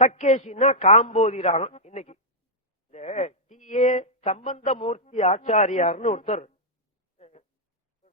தக்கேசின்னா காம்போதி ராகம். இன்னைக்கு டி.ஏ. சம்பந்தமூர்த்தி ஆச்சாரியார்னு ஒருத்தர்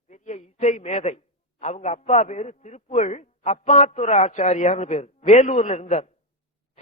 பெரிய இசை மேதை. அவங்க அப்பா பேரு திருப்புகழ் அப்பாத்துறை ஆச்சாரியார்னு பேரு. வேலூர்ல இருந்தார்.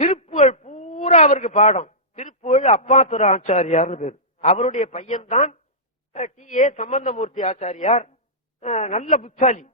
திருப்புகழ் பூரா அவருக்கு பாடம். திருப்புகழ் அப்பாத்துறை ஆச்சாரியார்னு பேரு. அவருடைய பையன் தான் டி.ஏ. சம்பந்தமூர்த்தி ஆச்சாரியார். நல்ல புத்தாலி.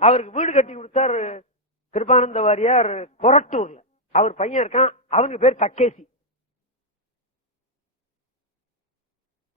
அவருக்கு வீடு கட்டி கொடுத்தார் கிருபானந்த வாரியார் கொரட்டூர்ல. அவர் பையன் இருக்கான், அவனுக்கு பேர் தக்கேசி.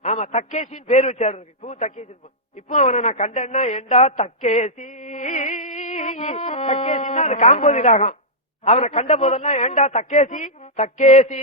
ஆமா, தக்கேசின்னு பேர் வச்சாரு. இப்போ தக்கேசி இருப்பான். இப்போ அவனை நான் கண்டேன்னா ஏண்டா தக்கேசி, தக்கேசின்னா அது காம்போதி ராகம். அவனை கண்ட போதெல்லாம் ஏண்டா தக்கேசி தக்கேசி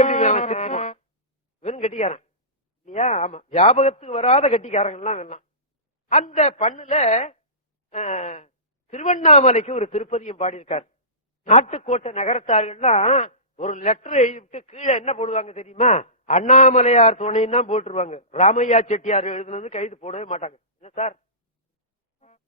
எப்படி அவன் சிரிச்சுவான். வெறும் கட்டிக்காரன் இல்லையா? ஆமா, ஞாபகத்துக்கு வராத கட்டிக்காரங்க எல்லாம் வேணாம். அந்த பண்ணுல திருவண்ணாமலைக்கு ஒரு திருப்பதியும் பாடியிருக்காரு. நாட்டுக்கோட்டை நகரத்தார்கள்லாம் ஒரு லெட்டர் எழுதிவிட்டு கீழே என்ன போடுவாங்க தெரியுமா? அண்ணாமலையார் துணைன்னு தான் போட்டுருவாங்க. ராமையா செட்டியார் எழுதுனது கைது போடவே மாட்டாங்க. என்ன சார்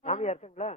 ராமையா இருக்குங்களா?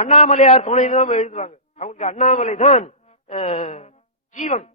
அண்ணாமலையார் துணைன்னு தான் எழுதுவாங்க. அவங்களுக்கு அண்ணாமலை தான் ஜீவன்.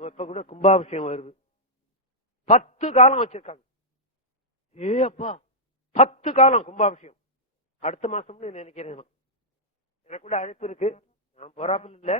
இப்ப கூட கும்பாபிஷேகம் வருது. 10 காலம் வச்சிருக்காங்க. ஏ அப்பா, 10 காலம் கும்பாபிஷேகம். அடுத்த மாசம்னு நினைக்கிறேன். எனக்கு கூட அழைப்பு இருக்கு, நான் போறாமல் இல்ல.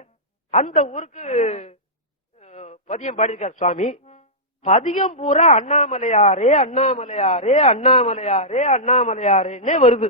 அந்த ஊருக்கு பதியம் பாடியிருக்கார் சுவாமி. பதியம் பூரா அண்ணாமலையாரே அண்ணாமலையாரே அண்ணாமலையாரே அண்ணாமலையாரேன்னே வருது.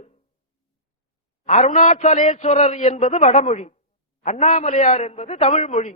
அருணாச்சலேஸ்வரர் என்பது வடமொழி, அண்ணாமலையார் என்பது தமிழ் மொழி.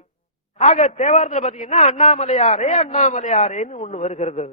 ஆக தேவாரத்தில் பாத்தீங்கன்னா அண்ணாமலையாரே அண்ணாமலையாரேன்னு ஒண்ணு வருகிறது.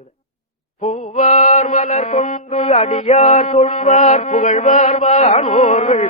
பூவார் மலர் கொண்டு அடியார் சொல்வார் புகழ்வார் வானோர்கள்.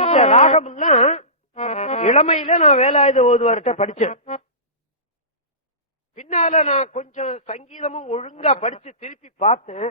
இந்த ராகம்லாம் இளமையில நான் வேலாயுத ஓதுவார்கிட்ட படிச்சேன். பின்னால நான் கொஞ்சம் சங்கீதமும் ஒழுங்கா படிச்சு திருப்பி பார்த்தேன்.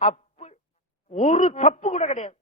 அப்ப ஒரு தப்பு கூட கிடையாது.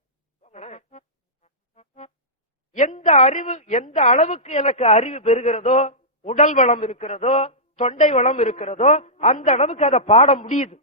எந்த அளவுக்கு எனக்கு அறிவு பெறுகிறதோ, உடல் வளம் இருக்கிறதோ, தொண்டை வளம் இருக்கிறதோ, அந்த அளவுக்கு அதை பாட முடியுது.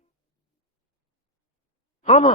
ஆமா,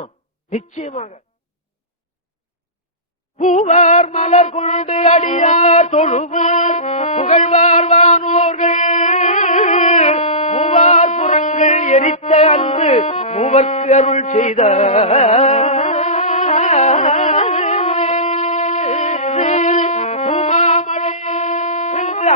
நிச்சயமாக. பூவார் மலர் கொண்டு அடியார் தொழுவார் புகழ்வார் வானோர்கள். மூவார் புறங்கள் எரித்த அன்பு மூவர்க்கு அருள் செய்த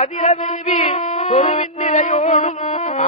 அதிரவி பொருவின் நிலையோடும்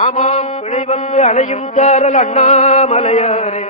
ஆமாம் பிழை வந்து அலையும் சாரல் அண்ணாமலையாரே.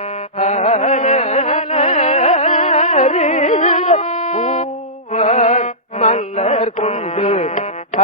பூவார் மலர் கொண்டு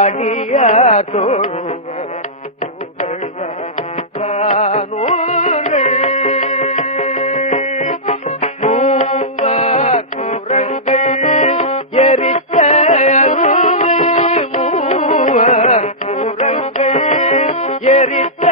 அடியார் தோழுவார் வானோர்கள். மூவார் புறங்கள் எரித்த எரித்த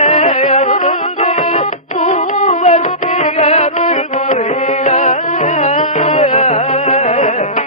பூவர்க்கு அருள் புரிக.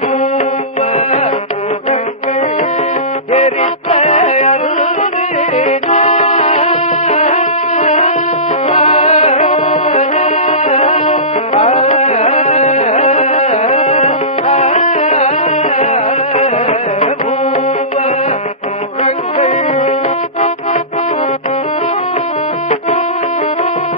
பூவர் புறங்கள் எரித்த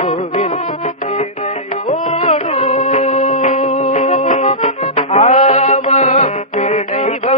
குருவின் ஆமா பிணை வந்து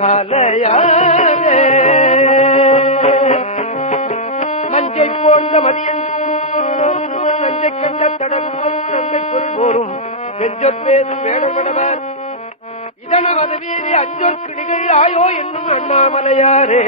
மலையாரே மஞ்சை போன்ற மதியம் நஞ்சை கண்ட தடவும் நன்மை பொருள் போரும் வெஞ்சொற் பேசும் வேடப்படவர் இதனது மீறி அஞ்சொற் கிளிகள் ஆயோ என்னும் அண்ணாமலையாரே.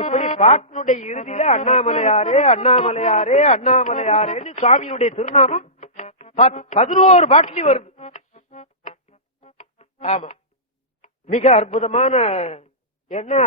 இப்படி பாட்டினுடைய இறுதியில அண்ணாமலையாரே அண்ணாமலையாரே அண்ணாமலையாரேன்னு சுவாமியுடைய திருநாமம் 11 பாட்டிலி வருது. ஆமா, மிக அற்புதமான. ஏன்னா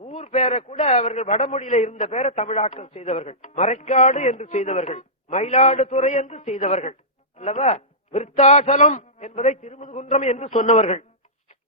ஊர் பேரை கூட அவர்கள் வடமொழியில இருந்த பேரை தமிழாக்கம் செய்தவர்கள். மறைக்காடு என்று செய்தவர்கள், மயிலாடுதுறை என்று செய்தவர்கள் அல்லவா, விருத்தாசலம் என்பதை திருமுதுகுன்றம் என்று சொன்னவர்கள்,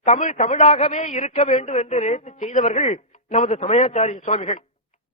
தமிழ் தமிழாகவே இருக்க வேண்டும் என்று நினைத்து செய்தவர்கள் நமது சமயாச்சாரிய சுவாமிகள்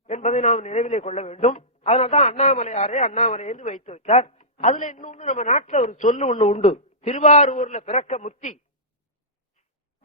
என்பதை நாம் நினைவிலே கொள்ள வேண்டும். அதனால்தான் அண்ணாமலையாரே அண்ணாமலை என்று வைத்து வச்சார். அதுல இன்னொன்னு நம்ம நாட்டுல ஒரு சொல்லு ஒண்ணு உண்டு. திருவாரூர்ல பிறக்க முத்தி,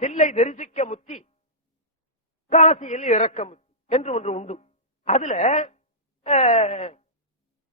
தில்லை தரிசிக்க முத்தி, காசியில் இறக்க முத்தி என்று ஒன்று உண்டு. அதுல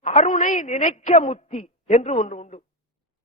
அருணை நினைக்க முத்தி என்று ஒன்று உண்டு.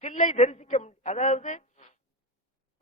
தில்லை தரிசிக்க, அதாவது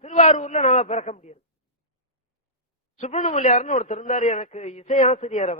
திருவாரூர்ல நாம பிறக்க முடியாது. சுப்பிரமணியார்னு ஒருத்தர் இருந்தாரு, எனக்கு இசையாசிரியர்.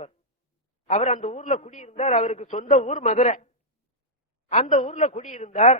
அவர் அந்த ஊர்ல குடியிருந்தார். அவருக்கு சொந்த ஊர் மதுரை. அந்த ஊர்ல குடியிருந்தார்.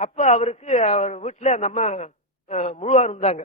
அப்ப அவருக்கு அவர் வீட்டுல அந்த அம்மா முழுவா இருந்தாங்க.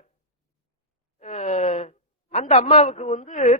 அந்த அம்மாவுக்கு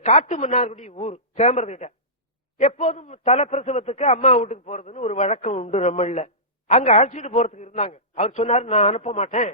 காட்டு மன்னார்குடி ஊர் சேம்பரத்திட்ட. எப்போதும் தலைப்பிரசவத்துக்கு அம்மா வீட்டுக்கு போறதுன்னு ஒரு வழக்கம் உண்டு நம்மள. அங்க அழைச்சிட்டு போறதுக்கு இருந்தாங்க. அவர் சொன்னாரு, நான் அனுப்ப மாட்டேன்,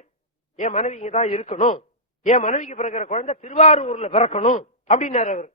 என் மனைவி இங்கதான் இருக்கணும், என் மனைவிக்கு பிறக்கிற குழந்தை திருவாரூர்ல பிறக்கணும் அப்படின்னாரு அவர்.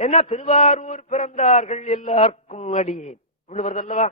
என்ன, திருவாரூர் பிறந்தார்கள் எல்லாருக்கும் அடியேன் அப்படின்னு வருது அல்லவா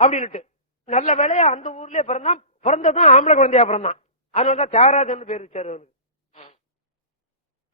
அப்படின்னுட்டு. நல்ல வேலையா அந்த ஊர்லயே பிறந்தான். பிறந்ததான் ஆம்பளை குழந்தையா பிறந்தான். அதனாலதான் தியாகராஜன் பேர் வச்சாரு அவனுக்கு.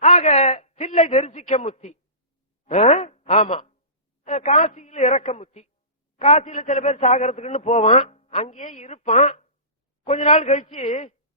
ஆக தில்லை தரிசிக்க முத்தி. ஆமா, காசியில இறக்க முத்தி. காசியில சில பேர் சாகரத்துக்குன்னு போவான், அங்கேயே இருப்பான். கொஞ்ச நாள் கழிச்சு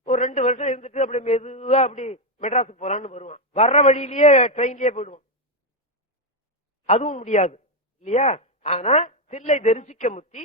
ஒரு 2 வருஷம் இருந்துட்டு அப்படி மெதுவா அப்படி மெட்ராஸுக்கு போறான்னு வருவான். வர்ற வழியிலேயே ட்ரெயின்லயே போயிடுவான். அதுவும் முடியாது இல்லையா. ஆனா தில்லை தரிசிக்க முத்தி,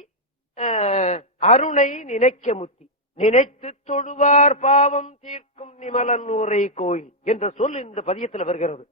அருணை நினைக்க முத்தி. நினைத்து தொழுவார் பாவம் தீர்க்கும் நிமலன் உரை கோயில் என்ற சொல் இந்த பதியத்தில் வருகிறது.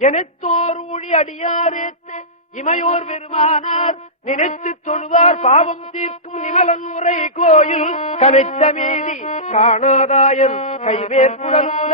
எனத்தோர் ஊழி அடியாரேத்த இமையோர் பெருமானார் நினைத்து தொழுவார் பாவம் தீர்க்கும் நிமலன் உரை கோயில் கனைத்த மீதி காணாதாயன் கைவேற்புடலூர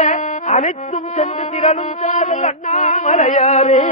அனைத்தும் சென்று திரளும் காதல் அண்ணாமலையாரே.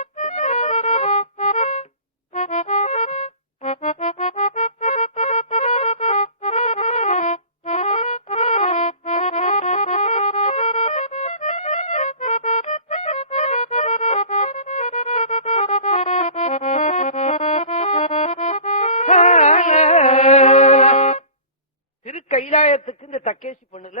கைலாயத்துக்கு இந்த தக்கேசி பண்ணுல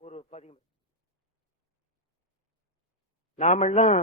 ஒரு பதிவு. நாமெல்லாம்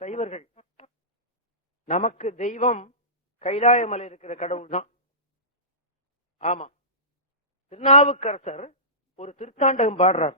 சைவர்கள், நமக்கு தெய்வம் கைலாயமலை இருக்கிற கடவுள் தான். ஆமா, திருநாவுக்கரசர் ஒரு திருத்தாண்டகம் பாடுறார்.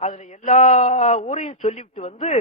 அதுல எல்லா ஊரையும் சொல்லிவிட்டு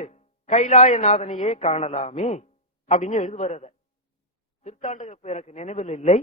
கைலாயநாதனையே காணலாமே அப்படின்னு எழுதுவார். திருத்தாண்டகம் எனக்கு நினைவில் இல்லை.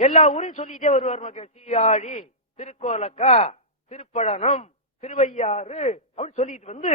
எல்லா ஊரையும் சொல்லிட்டே வருவார். சீயாழி, திருக்கோலக்கா, திருப்பழனம், திருவையாறு அப்படின்னு சொல்லிட்டு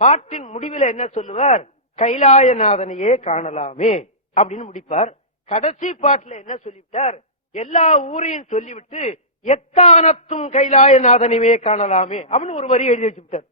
பாட்டின் முடிவில் என்ன சொல்லுவார், கைலாயநாதனையே காணலாமே அப்படின்னு முடிப்பார். கடைசி பாட்டுல என்ன சொல்லிவிட்டார், எல்லா ஊரையும் சொல்லிவிட்டு எத்தானத்தும் கைலாயநாதனையே காணலாமே அப்படின்னு ஒரு வரி எழுதி வச்சுட்டார்.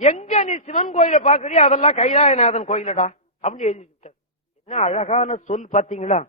எங்க நீ சிவன் கோயில பாக்குறியோ அதெல்லாம் கைலாயநாதன் கோயிலடா அப்படின்னு எழுதி வச்சுட்டார். என்ன அழகான சொல் பாத்தீங்களா.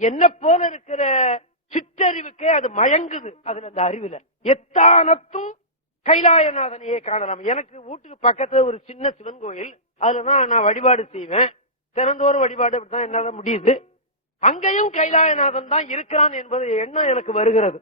என்ன போல இருக்கிற சிற்றறிவுக்கே அது மயங்குது. அதுல அந்த அறிவுல எத்தானத்தும் கைலாயநாதனையே காணலாம். எனக்கு வீட்டுக்கு பக்கத்துல ஒரு சின்ன சிவன் கோயில், அதுலதான் நான் வழிபாடு செய்வேன். தினந்தோறும் வழிபாடு அப்படித்தான் என்னால முடியுது. அங்கேயும் கைலாயநாதன் தான் இருக்கிறான் என்பது எண்ணம் எனக்கு வருகிறது.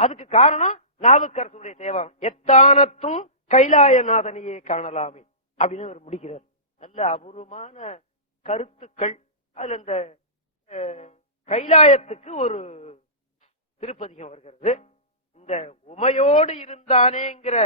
அதுக்கு காரணம் நாவுக்கரசுடைய தேவாரம் எத்தானத்தும் கைலாயநாதனையே காணலாமே அப்படின்னு அவர் முடிக்கிறார். நல்ல அபூர்வமான கருத்துக்கள். அதுல இந்த கைலாயத்துக்கு ஒரு திருப்பதிகம் வருகிறது. இந்த உமையோடு இருந்தானேங்கிற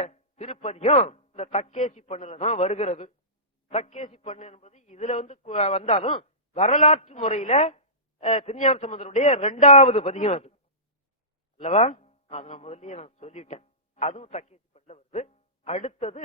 திருப்பதிகம் இந்த தக்கேசி பண்ணுல தான் வருகிறது. தக்கேசி பண்ணு என்பது இதுல வந்தாலும் வரலாற்று முறையில திருஞான சம்பந்தருடைய 2வது பதிகம் அது அல்லவா? அது நான் முதல்லயே நான் சொல்லிட்டேன். அதுவும் தக்கேசி பண்ணுல வருது. அடுத்தது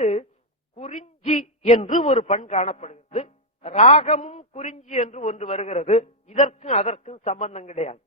குறிஞ்சி என்று ஒரு பண் காணப்படுகிறது. ராகமும் குறிஞ்சி என்று ஒன்று வருகிறது. இதற்கும் அதற்கும் சம்பந்தம் கிடையாது.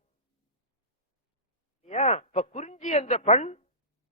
இப்ப குறிஞ்சி என்ற பண்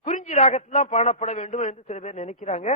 குறிஞ்சி ராகத்தில்தான் பாடப்பட வேண்டும் என்று சில பேர் நினைக்கிறாங்க.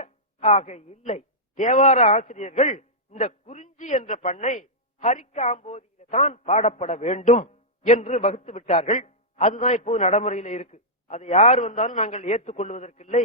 ஆக இல்லை. தேவார ஆசிரியர்கள் இந்த குறிஞ்சி என்ற பண்ணை ஹரிக்காம்போதியில தான் பாடப்பட வேண்டும் என்று வகுத்து விட்டார்கள். அதுதான் இப்போது நடைமுறையில இருக்கு. அது யார் வந்தாலும் நாங்கள் ஏற்றுக்கொள்வதற்கில்லை.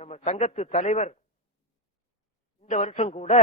நம்ம சங்கத்து தலைவர் இந்த வருஷம் கூட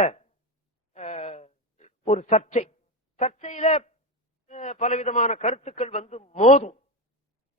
ஒரு சர்ச்சையில பலவிதமான கருத்துக்கள் மோதும்.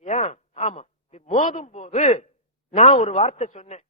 ஏன்? ஆமா, மோதும் போது நான் ஒரு வார்த்தை சொன்னேன்.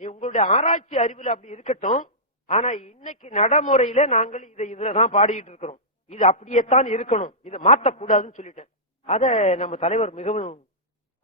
நீ உங்களுடைய ஆராய்ச்சி அறிவில் அப்படி இருக்கட்டும், ஆனா இன்னைக்கு நடைமுறையில நாங்கள் இதுலதான் பாடிட்டு இருக்கிறோம். இது அப்படியே தான் இருக்கணும், இதை மாற்றக்கூடாதுன்னு சொல்லிட்டேன். அத நம்ம தலைவர் மிகவும்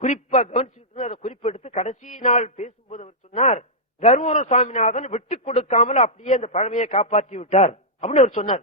குறிப்பா கவனிச்சுட்டு அதை குறிப்பெடுத்து கடைசி நாள் பேசும்போது அவர் சொன்னார், தருமபுர சுவாமிநாதன் விட்டுக் கொடுக்காமல் அப்படியே அந்த பழமையை காப்பாற்றி விட்டார் அப்படின்னு அவர் சொன்னார்.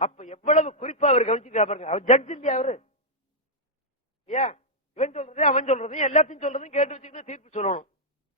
அப்ப எவ்வளவு குறிப்பா அவர் கவனிச்சுட்டா பாருங்க. அவர் ஜட்ஜ் இல்லையா அவரு? ஏன் இவன் சொல்றதையும் அவன் சொல்றதையும் எல்லாத்தையும் சொல்றதையும் கேட்டு வச்சுக்கிட்டு தீர்ப்பு சொல்லணும்.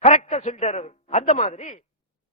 கரெக்டா சொல்லிட்டாரு அவர். அந்த மாதிரி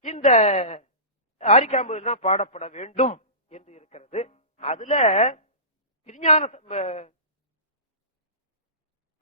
இந்த ஹரிக்காம்புகள் தான் பாடப்பட வேண்டும் என்று இருக்கிறது. அதுல திருஞான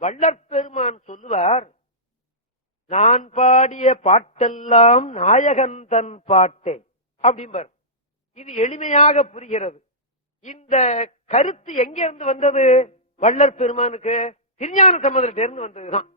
வள்ளற்பெருமான் சொல்லுவார், நான் பாடிய பாட்டெல்லாம் நாயகன் தன் பாட்டே அப்படிம்பார். இது எளிமையாக புரிகிறது. இந்த கருத்து எங்க இருந்து வந்தது? வள்ளற் பெருமானுக்கு திருஞான சம்பந்தர்கிட்ட இருந்து வந்ததுதான்.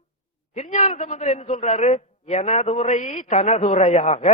திருஞான சம்பந்தர் என்ன சொல்றாரு? எனதுரை தனதுரையாக,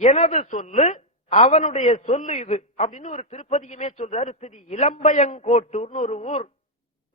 எனது சொல்லு அவனுடைய சொல்லு இது அப்படின்னு ஒரு திருப்பதியுமே சொல்றாரு. திரு இளம்பயங்கோட்டூர்னு ஒரு ஊர்,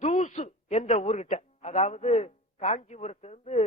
தூசு என்ற ஊர்கிட்ட, அதாவது காஞ்சிபுரத்திலிருந்து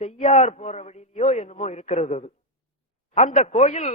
செய்யார் போற வழியிலயோ என்னமோ இருக்கிறது அது. அந்த கோயில்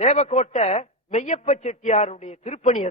தேவக்கோட்டை மெய்யப்ப செட்டியாருடைய திருப்பணி.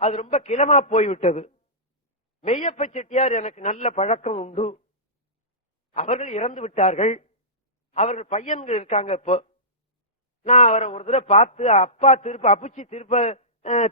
அது ரொம்ப கிளமா போய்விட்டது. மெய்யப்ப செட்டியார் எனக்கு நல்ல பழக்கம் உண்டு. அவர்கள் இறந்து விட்டார்கள். அவர்கள் பையன்கள் இருக்காங்க. இப்போ நான் அவரை ஒரு தடவை பார்த்து, அப்பா அப்பிச்சு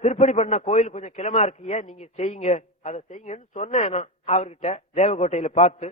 திருப்பணி பண்ண கோயில் கொஞ்சம் கிளமா இருக்கீங்க, நீங்க செய்யுங்க, அதை செய்யுங்கன்னு சொன்னேன். நான் அவர்கிட்ட தேவக்கோட்டையில பார்த்து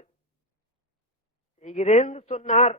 செய்கிறேன்னு சொன்னார்.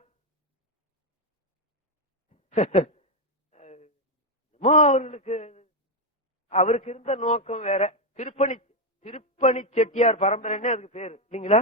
அவருக்கு இருந்த நோக்கம் வேற. திருப்பணி செட்டியார் பரம்பரைன்னு அதுக்கு பேரு இல்லைங்களா?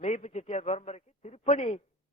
மெய்ப்பு செட்டியார் பரம்பரைக்கு திருப்பணி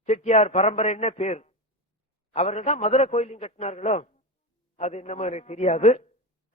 செட்டியார் பரம்பரைன்னு பேரு. அவர்கள் தான் மதுரை கோயிலையும் கட்டினார்களோ அது என்னமோ எனக்கு தெரியாது.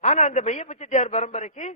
ஆனா அந்த மெய்யப்ப செட்டியார் பரம்பரைக்கு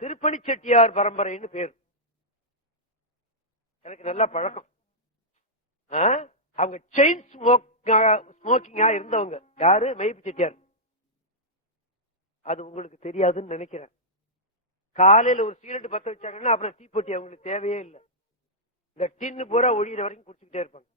திருப்பணி செட்டியார் பரம்பரைன்னு பேரு. எனக்கு நல்லா பழக்கம். அவங்க செயின் ஸ்மோக்கிங்கா இருந்தவங்க. யாரு? மெய்யப்ப செட்டியார். அது உங்களுக்கு தெரியாதுன்னு நினைக்கிறேன். காலையில ஒரு சிகரெட் பத்த வச்சாங்கன்னா அப்புறம் தீப்பொட்டி அவங்களுக்கு தேவையே இல்லை. இந்த டின்னு பூரா ஒழியிற வரைக்கும் குடிச்சுக்கிட்டே இருப்பாங்க.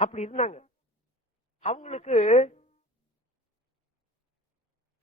அப்படி இருந்தாங்க அவங்களுக்கு.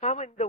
நாம இந்த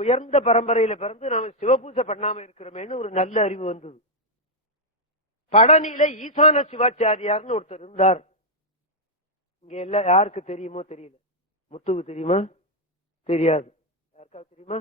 உயர்ந்த பரம்பரையில பிறந்து நாம சிவபூஜை பண்ணாம இருக்கிறோமேன்னு ஒரு நல்ல அறிவு வந்தது. பழனியில ஈசான சிவாச்சாரியார்னு ஒருத்தர் இருந்தார். இங்க எல்லாம் யாருக்கு தெரியுமோ தெரியல. முத்துக்கு தெரியுமா? தெரியாது. யாருக்காவது தெரியுமா?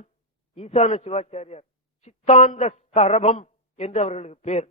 ஈசான சிவாச்சாரியார் சித்தாந்த ஸ்தரபம் என்று அவர்களுக்கு பேர்.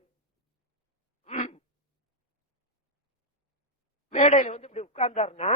மேடையில இப்படி உட்கார்ந்தாருன்னா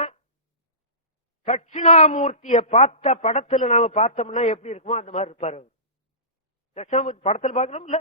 தட்சிணாமூர்த்திய பார்த்த படத்துல நாம பார்த்தோம்னா எப்படி இருக்குமோ அந்த மாதிரி இருப்பாரு. தட்சிணாமூர்த்தி படத்துல பார்க்கலாம் இல்ல,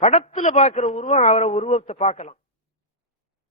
படத்துல பாக்குற உருவம் அவரை உருவத்தை பார்க்கலாம்.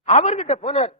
அவர்கிட்ட போனார்.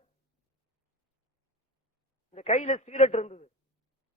இந்த கையில சிகரெட் இருந்தது.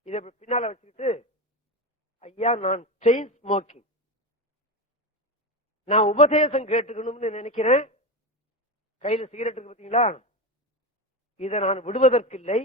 இதை பின்னால வச்சுக்கிட்டு, ஐயா நான் செயின் ஸ்மோக்கிங், நான் உபதேசம் கேட்டுக்கணும்னு நினைக்கிறேன். கையில சிகரெட் இருக்கு பாத்தீங்களா, இதை நான் விடுவதற்கு இல்லை.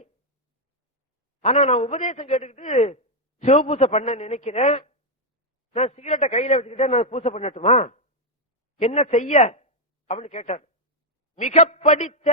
ஆனா நான் உபதேசம் கேட்டுக்கிட்டு சிவபூசை பண்ண நினைக்கிறேன். நான் சிகரெட்டை கையில வச்சுக்கிட்டே நான் பூசை பண்ணட்டுமா? என்ன செய்ய அப்படின்னு கேட்டார். மிக படித்த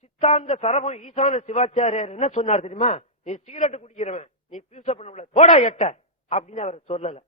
சித்தாந்த சரபம் ஈசான சிவாச்சாரியார் என்ன சொன்னார் தெரியுமா? நீ சிகரெட் குடிக்கிறவன், நீ பூசை பண்ண போடா எட்ட அப்படின்னு அவர் சொல்லல.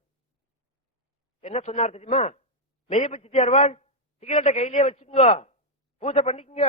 என்ன சொன்னார் தெரியுமா? மெய்யப்பச்சித்தியார்வாள், சிகரெட்டை கையிலேயே வச்சுங்க, பூஜை பண்ணிக்கங்க,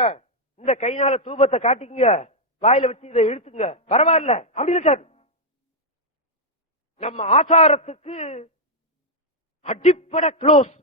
இந்த கைனால தூபத்தை காட்டிக்கங்க, வாயில வச்சு இதை இழுத்துங்க, பரவாயில்ல அப்படின்னு. நம்ம ஆசாரத்துக்கு அடிப்படை க்ளோஸ்.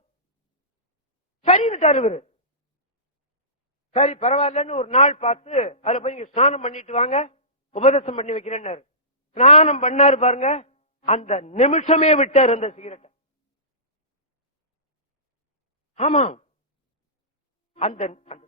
சரிட்டாரு இவரு. சரி பரவாயில்லன்னு ஒரு நாள் பார்த்து அதுல போய் நீங்க ஸ்நானம் பண்ணிட்டு வாங்க, உபதேசம் பண்ணி வைக்கிறேன்னாரு. ஸ்நானம் பண்ணாரு பாருங்க, அந்த நிமிஷமே விட்டாரு அந்த சிகரெட்டை. ஆமா, அந்த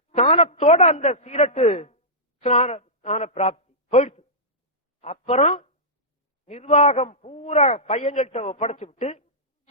ஸ்நானத்தோட அந்த சிகரெட்டு ஸ்நான பிராப்தி போயிடுச்சு. அப்புறம் நிர்வாகம் பூரா பையன்கிட்ட ஒப்படைச்சு விட்டு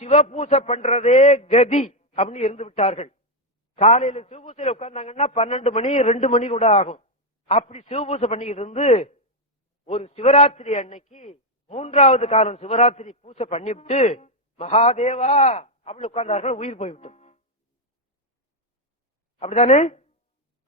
சிவபூசை பண்றதே கதி அப்படின்னு இருந்து விட்டார்கள். காலையில சிவபூசையில உட்கார்ந்தாங்கன்னா 12 மணி 2 மணி கூட ஆகும். அப்படி சிவபூசை பண்ணிக்கிட்டு இருந்து ஒரு சிவராத்திரி அன்னைக்கு 3வது காலம் சிவராத்திரி பூசை பண்ணிவிட்டு மகாதேவா அப்படின்னு உட்கார்ந்தார்கள். உயிர் போய்விட்டோம். அப்படித்தானே?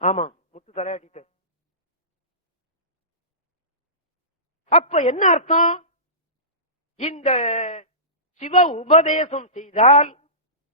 ஆமா, முத்து தலையாட்டிட்டு. அப்ப என்ன அர்த்தம்? இந்த சிவ உபதேசம் செய்தால்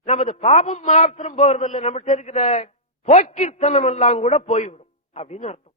நமது பாபம் மாத்திரம் போறதில்லை, நம்மகிட்ட இருக்கிற போக்கிர்த்தனம் எல்லாம் கூட போய்விடும் அப்படின்னு அர்த்தம்.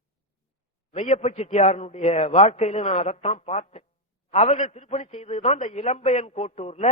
மெய்யப்ப செட்டியாரனுடைய வாழ்க்கையில நான் அதைத்தான் பார்த்தேன். அவர்கள் திருப்பணி செய்ததுதான் இந்த இளம்பையன் கோட்டூர்ல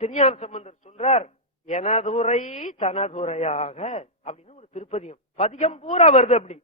திருஞான சம்பந்தர் சொல்றார், எனதுரை தனதுரையாக அப்படின்னு ஒரு திருப்பதியம். பதிகம் பூரா வருது அப்படி.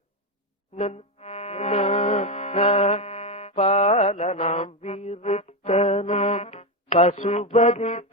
பாலனாம் விருத்தனாம் பசுபதித்தனாம்,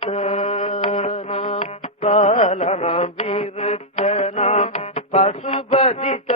பாலனாம் விருத்தனாம் பசுபதித்த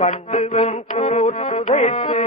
பண்டுவன் கூற்றுதைத்து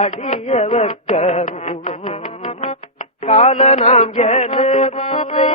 அடியவர் கருளும் காலனாம் எனதுரை,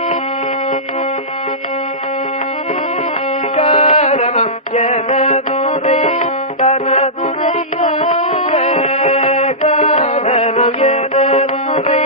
காலனாம் எனதுரை தனதுரையாக, காலனாம் எனதுரை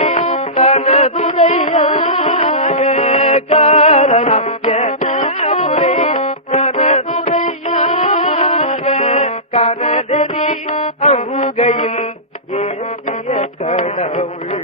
தனதுரையாக, காலனாம் எனதுரை தனதுரையாக, கனடரி அங்கையில் ஏந்திய கடவுள்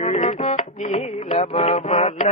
நீலமலத்துணை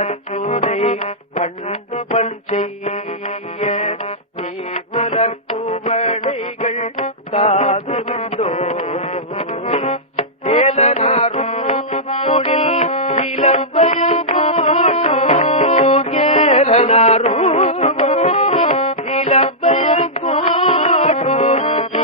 கண்டு பண் செய்ய நீர்மலர் பூவளைகள் காது விண்டோ ஏலனாரும் இளம்பயங்கோட்டூர், ஏலனாரும் இளம்பயங்கோட்டூர்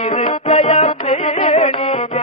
இருக்கையா பேணியம்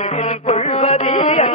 எழில் கொள்வதியல்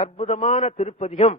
அற்புதமான திருப்பதிகம்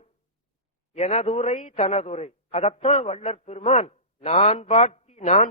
எனதுரை தனதுரை. அதத்தான் வள்ளற் பெருமான் நான்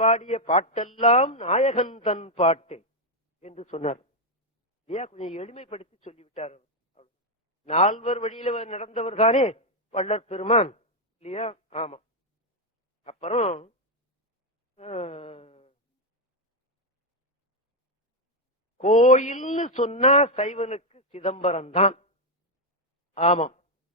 பாடிய பாட்டெல்லாம் நாயகன் தன் பாட்டு என்று சொன்னார். இல்லையா? கொஞ்சம் எளிமைப்படுத்தி சொல்லிவிட்டார். 4 வழியில நடந்தவர் தானே வள்ளற் பெருமான், இல்லையா? ஆமா. அப்புறம் கோயில்னு சொன்னா சைவனுக்கு சிதம்பரம் தான். ஆமா,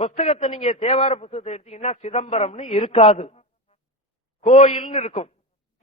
புஸ்தகத்தை நீங்க தேவார புஸ்தகத்தை எடுத்தீங்கன்னா சிதம்பரம்னு இருக்காது, கோயில்னு இருக்கும்.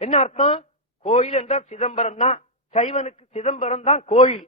என்ன அர்த்தம்? கோயில் என்றால் சிதம்பரம் தான். சைவனுக்கு சிதம்பரம் தான் கோயில்.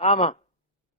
ஆமா,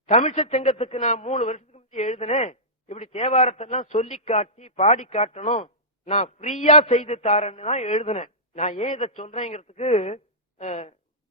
தமிழ்ச்ச சங்கத்துக்கு நான் 3 வருஷத்துக்கு முன்னாடி எழுதினேன். இப்படி தேவாரத்தெல்லாம் சொல்லி காட்டி பாடி காட்டணும், நான் ஃப்ரீயா செய்து தாரேன்னு தான் எழுதினேன். நான் ஏன் இதை சொல்றேங்கிறதுக்கு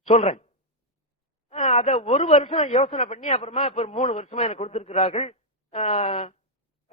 சொல்றேன். அத ஒரு வருஷம் யோசனை பண்ணி அப்புறமா இப்ப 3 வருஷமா எனக்கு கொடுத்திருக்கிறார்கள்.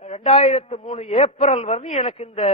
2003 ஏப்ரல் வரையும் எனக்கு இந்த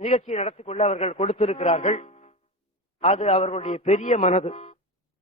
நிகழ்ச்சியை நடத்தி கொள்ள அவர்கள் கொடுத்திருக்கிறார்கள். அது அவர்களுடைய பெரிய மனது.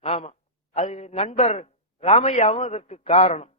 ஆமா, அது நண்பர் ராமையாவும் அதற்கு காரணம்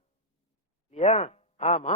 இல்லையா? ஆமா.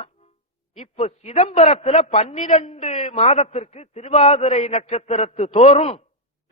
இப்ப சிதம்பரத்துல 12 மாதத்திற்கு திருவாதிரை நட்சத்திரத்து தோறும்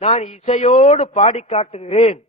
நான் இசையோடு பாடி காட்டுகிறேன்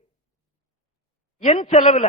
என் செலவுல.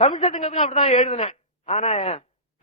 தமிழ் சங்கத்துக்கு அப்படிதான் எழுதினேன். ஆனா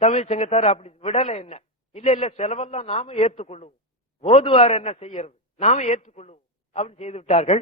தமிழ் சங்கத்தார் அப்படி விடல. என்ன இல்ல செலவெல்லாம் நாம ஏற்றுக்கொள்ளுவோம், ஓதுவார் என்ன செய்யறது, நாம ஏற்றுக்கொள்ளுவோம் அப்படின்னு செய்து விட்டார்கள்.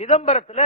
சிதம்பரத்துல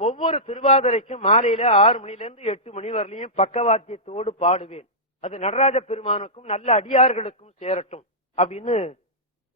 ஒவ்வொரு திருவாதிரைக்கும் மாலையில 6 மணில இருந்து 8 மணி வரலையும் பக்கவாத்தியத்தோடு பாடுவேன். அது நடராஜ பெருமானுக்கும் நல்ல அடியார்களுக்கும் சேரட்டும் அப்படின்னு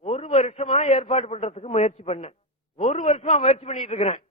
ஒரு வருஷமா ஏற்பாடு பண்றதுக்கு முயற்சி பண்ணேன். ஒரு வருஷமா முயற்சி பண்ணிட்டு இருக்கிறேன்.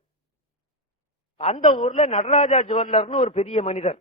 அந்த ஊர்ல நடராஜா ஜுவல்லர்னு ஒரு பெரிய மனிதர்,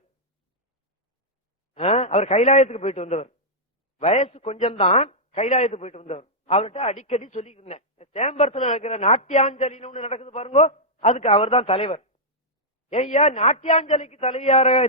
அவர் கைலாயத்துக்கு போயிட்டு வந்தவர். வயசு கொஞ்சம் தான், கைலாயத்துக்கு போயிட்டு வந்தவர். அவர்கிட்ட அடிக்கடி சொல்லிட்டு இருந்தேன், சேம்பரத்துல நடக்கிற நாட்டியாஞ்சலின்னு ஒண்ணு நடக்குது பாருங்க, அதுக்கு அவர் தான் தலைவர். ஐயா, நாட்டியாஞ்சலிக்கு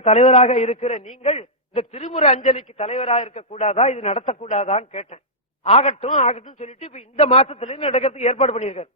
தலைவராக இருக்கிற நீங்கள் இந்த திருமுறை அஞ்சலிக்கு தலைவராக இருக்க கூடாதா, இது நடத்தக்கூடாதான்னு கேட்டேன். ஆகட்டும் ஆகட்டும் சொல்லிட்டு இப்ப இந்த மாசத்துல நடக்கிறதுக்கு ஏற்பாடு பண்ணியிருக்காரு.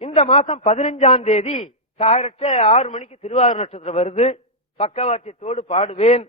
இந்த மாசம் 15ஆம் தேதி காலையில 6 மணிக்கு திருவாதிரை நட்சத்திரம் வருது. பக்கவாத்தியத்தோடு பாடுவேன்.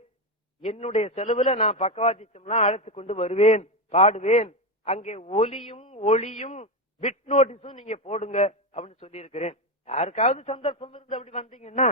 என்னுடைய செலவுல நான் பக்கவாத்தியம்லாம் அழைத்து கொண்டு வருவேன், பாடுவேன். அங்கே ஒலியும் ஒளியும் பிட் நோட்டீஸும் நீங்க போடுங்க அப்படின்னு சொல்லி இருக்கிறேன். யாருக்காவது சந்தர்ப்பம் இருந்து அப்படி வந்தீங்கன்னா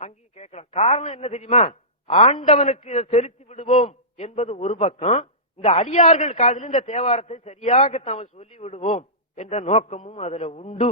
அங்கேயும் கேட்கலாம். காரணம் என்ன தெரியுமா? ஆண்டவனுக்கு செலுத்தி விடுவோம் என்பது ஒரு பக்கம், இந்த அடியார்கள் காதில் இந்த தேவாரத்தை சரியாக நாம் சொல்லி விடுவோம் என்ற நோக்கமும் அதுல உண்டு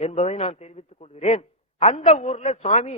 என்பதை நான் தெரிவித்துக் கொள்கிறேன். அந்த ஊர்ல சுவாமி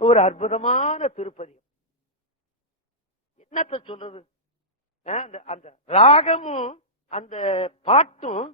ஒரு அற்புதமான திருப்பதி. என்னத்த சொல்றது, அந்த ராகமும் அந்த பாட்டும்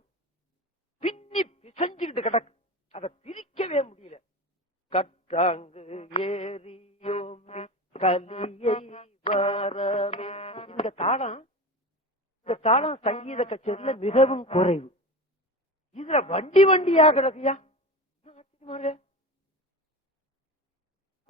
பின்னி பிசைஞ்சுக்கிட்டு கிடக்கு, அதை பிரிக்கவே முடியல. கட்டாங்கு ஏரியோமி கலியை வரமே. இந்த தாளம் சங்கீத கச்சேரியில மிகவும் குறைவு. இதுல வண்டியா கிடக்குயா.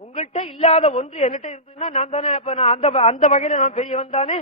உங்கள்கிட்ட இல்லாத ஒன்று என்கிட்ட இருந்ததுன்னா நான் தானே அந்த வகையில நான் பெரியவன் தானே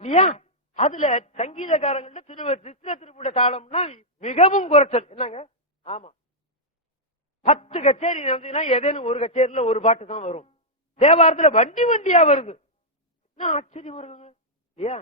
இல்லையா? அதுல சங்கீதக்காரங்கள்ட்ட கிருஷ்ண திருப்புட தாளம்னா மிகவும் குறைச்சல். என்னங்க? ஆமா, 10 கச்சேரி நடந்ததுன்னா ஏதேனும் ஒரு கச்சேரியில ஒரு பாட்டு தான் வரும். தேவாரத்துல வண்டியா வருது. என்ன ஆச்சரியம் வருது இல்லையா?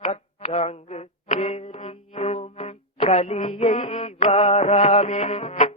கத்தாங்கு ஏரியோமி கலியை வாராமே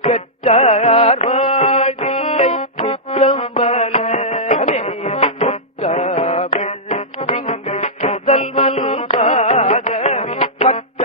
பெற்றார் வாழ்வில்லை சிற்றம்பலமே முதல்வல் பாதமே பற்ற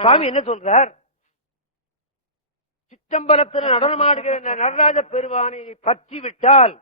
சுவாமி என்ன சொல்றார்? சிற்றம்பலத்தில் நடனமாடுகிற நடராஜ பெருமானை பற்றி விட்டால்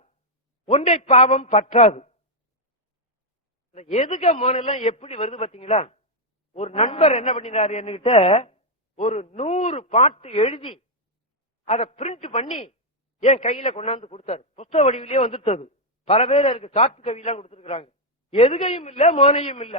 ஒன்றை பாவம் பற்றாது. எதுக்க மோனெல்லாம் எப்படி வருது பாத்தீங்களா? ஒரு நண்பர் என்ன பண்ணினாரு, என்கிட்ட ஒரு 100 பாட்டு எழுதி அதை பிரிண்ட் பண்ணி என் கையில கொண்டாந்து கொடுத்தாரு. புஸ்தக வடிவிலேயே வந்துட்டது. பல பேர் அதுக்கு சாத்து கவியெல்லாம் கொடுத்திருக்கிறாங்க. எதுகையும் இல்ல, மோனையும் இல்ல.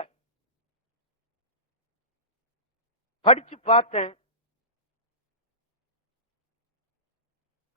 படிச்சு பார்த்தேன்.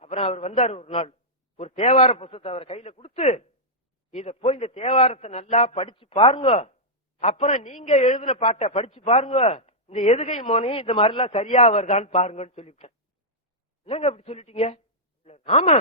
அப்புறம் அவர் வந்தார் ஒரு நாள், ஒரு தேவார புத்தகத்தை அவர் கையில கொடுத்து, இத போய் இந்த தேவாரத்தை நல்லா படிச்சு பாருங்க, அப்புறம் நீங்க எழுதின பாட்டை படிச்சு பாருங்க, இந்த எதுகை மோனையும் இந்த மாதிரி எல்லாம் சரியா வருதான்னு பாருங்கன்னு சொல்லிவிட்டேன். என்னங்க அப்படி சொல்லிட்டீங்க? ஆமா,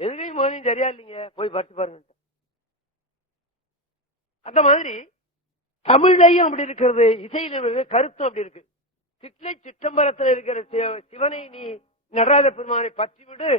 எதுகை மோனையும் சரியா இல்லைங்க, போய் படிச்சு பாருங்க. அந்த மாதிரி தமிழையும் அப்படி இருக்கிறது, இசையில கருத்தும் அப்படி இருக்கு. சிற்றை சிற்றம்பலத்தில் இருக்கிற சிவனை நீ நடராஜ பெருமானை பற்றி விடு,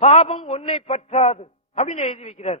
பாபம் உன்னை பற்றாது அப்படின்னு எழுதி வைக்கிறார்.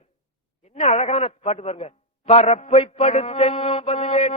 என்ன அழகான பாட்டு பாருங்க. பரப்பை படுத்தெங்கும்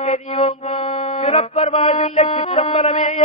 தெரியும் பிறப்பர் வாழ்வில்லை சிற்றம்பலமேய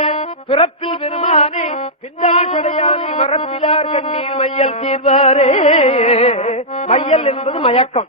பிறப்பில் பெருமானே பிந்தாசடையானை மரப்பிலார் கண்ணீர் மையல் தீர்வாரே. மையல் என்பது மயக்கம்.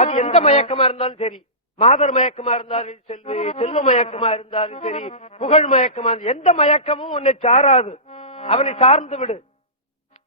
அது எந்த மயக்கமா இருந்தாலும் சரி, மாதர் மயக்கமா இருந்தாலும் செல்வ மயக்கமா இருந்தாலும் சரி, புகழ் மயக்கமா, எந்த மயக்கமும் உன்னை சாராது, அவனை சார்ந்து விடு.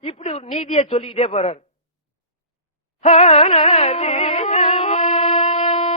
இப்படி ஒரு நீதியை சொல்லிக்கிட்டே போறாரு.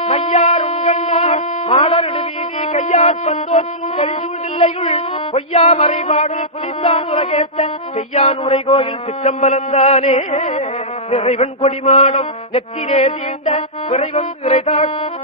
மையார் உங்கள் மாடரடு வீதி கையார் பந்தோற்றும் கழிசூழ்தில்லையுள் பொய்யா மறைபாடு புரிந்தான் உலகேத்த செய்யான் உரை கோயில் சிற்றம்பலந்தானே இறைவன் கொடிமாடம் நெற்றிலே தீண்ட இறைவன் இறைதாக்கும்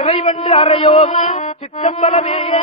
இறைவன்று அறையோது சிற்றம்பலமேய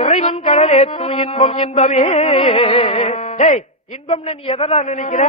இறைவன் கடலேற்றும் இன்பம் என்பமே. இன்பம்னு நீ எதெல்லாம் நினைக்கிற?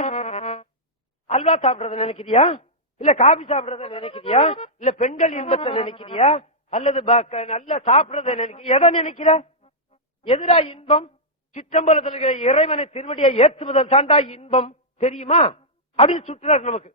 அல்வா சாப்பிடுறத நினைக்கிறியா? இல்ல காபி சாப்பிடுறத நினைக்கிறியா? இல்ல பெண்கள் இன்பத்தை நினைக்கிறியா? அல்லது நல்ல சாப்பிடுறத நினைக்கிற? எதை நினைக்கிற? எதிரா இன்பம்? சிற்றம்பலத்தில் இருக்கிற இறைவனை திருவடியை ஏற்றுவதல் தாண்டா இன்பம், தெரியுமா? அப்படின்னு சுற்றுறாரு நமக்கு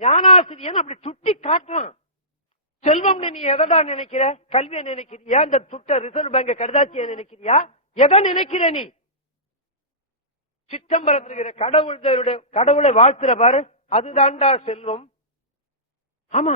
ஞானாசிரியன். அப்படி சுட்டி காட்டுறான். செல்வம் நீ எதடா நினைக்கிற? கல்வியை நினைக்கிறியா? இந்த துட்ட ரிசர்வ் பேங்க் கடுதாசியை நினைக்கிறியா? எதை நினைக்கிற நீ? சிற்றம்பலத்தில் இருக்கிற கடவுளை வாழ்த்துற பாரு, அதுதான்டா செல்வம். ஆமா,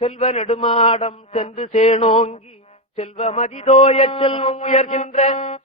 செல்வ நெடுமாடம் சென்று சேனோங்கி செல்வ மதிதோய செல்வம் உயர்கின்ற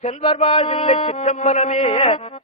செல்வர் வாழ்வில்லை சிற்றம்பலமே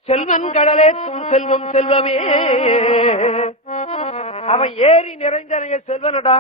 செல்வன் கடலேற்றும் செல்வம் செல்வமே. அவன் ஏறி நிறைந்த செல்வனடா,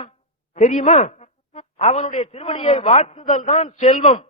தெரியுமா? அவனுடைய திருவடியை வாழ்த்துதல் தான் செல்வம்.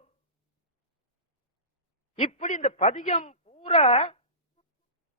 இப்படி இந்த பதிகம் பூரா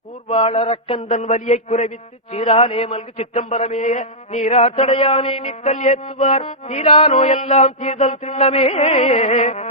பூர்வாளரக்கந்தன் வலியை குறைவித்து சீராலே மல்கு சிற்றம்பரமேய நீரா தடையானே நித்தல் ஏற்றுவார் தீரா நோயெல்லாம் தீர்தல் திண்ணமே.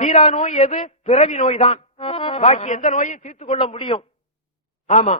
தீரா நோய் எது? பிறவி நோய் தான். பாக்கி எந்த நோயும் தீர்த்து கொள்ள முடியும். ஆமா,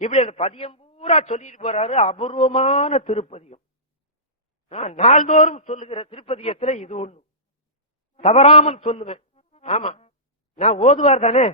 இப்படி அந்த பதியம் பூரா சொல்லிட்டு போறாரு. அபூர்வமான திருப்பதியம். நாள்தோறும் சொல்லுகிற திருப்பதியத்துல இது ஒண்ணு தவறாமல் சொல்லுவேன். ஆமா, நான் ஓதுவார் தானே,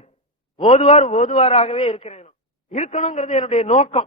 ஓதுவாராகவே இருக்கிறேன். இருக்கணுங்கிறது என்னுடைய நோக்கம்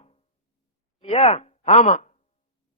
இல்லையா? ஆமா,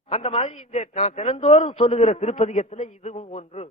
அந்த மாதிரி இந்த நான் தினந்தோறும் சொல்லுகிற திருப்பதிகத்துல இதுவும் ஒன்று.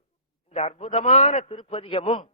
இந்த அற்புதமான திருப்பதிகமும்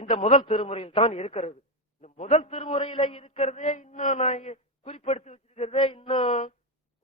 இந்த முதல் திருமுறையில் தான் இருக்கிறது. இந்த முதல் திருமுறையில இருக்கிறதே இன்னும் நான் குறிப்பெடுத்து வச்சிருக்கிறதே இன்னும்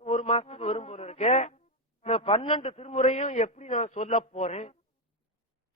ஒரு மாசத்துக்கு வரும் போல இருக்கு. நான் 12 திருமுறையும் எப்படி நான் சொல்ல போறேன்?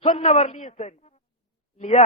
சொன்னவர்லயும் சரி இல்லையா?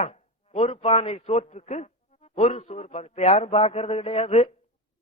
ஒரு பானை சோற்றுக்கு ஒரு சோறு. இப்ப யாரும் பாக்குறது கிடையாது.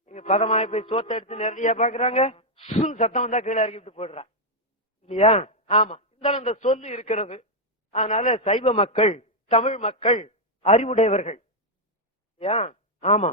நீங்க பதமாய போய் சோத்தை எடுத்து நிறைய பாக்குறாங்க. சத்தம் வந்தா கீழே இறக்கிட்டு போயிடுறான் இல்லையா? ஆமா, இருந்தாலும் இந்த சொல்லு இருக்கிறது. அதனால சைவ மக்கள், தமிழ் மக்கள் அறிவுடையவர்கள். ஆமா,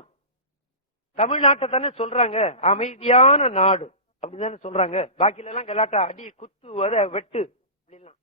தமிழ்நாட்டை தானே சொல்றாங்க அமைதியான நாடு அப்படிதானே சொல்றாங்க. பாக்கில எல்லாம் கலாட்டா, அடி, குத்து, வத, வெட்டு அப்படிலாம்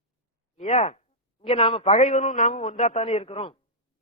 இல்லையா? இங்க நாம பகைவனும் நாமும் ஒன்றா தானே இருக்கிறோம்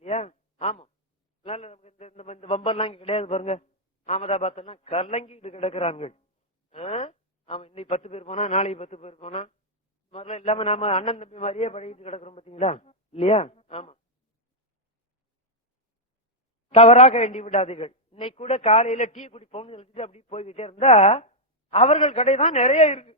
இல்லையா? ஆமா, இந்த வம்பெல்லாம் இங்க கிடையாது பாருங்க. அகமதாபாத் எல்லாம் கலங்கிட்டு கிடக்குறாங்க. ஆமா, இன்னைக்கு 10 பேர் போனா நாளைக்கு 10 பேர் போனா முதல்ல இல்லாம நாம அண்ணன் தம்பி மாதிரியே பழகிட்டு கிடக்குறோம் பாத்தீங்களா இல்லையா? ஆமா, தவறாக வேண்டி விடாதீர்கள். இன்னைக்கு கூட காலையில டீ குடிப்போம்னு சொல்லிட்டு அப்படி போய்கிட்டே இருந்தா அவர்கள் கடை தான் நிறைய இருக்கு.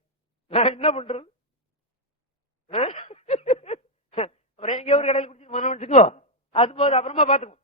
நான் என்ன பண்றது? எங்க ஒரு கடையில் குடிச்சு மனம் வச்சுக்கோ, அது போது அப்புறமா பாத்துக்கோ.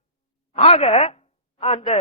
ஆக அந்த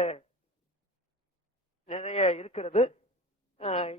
நிறைய இருக்கிறது.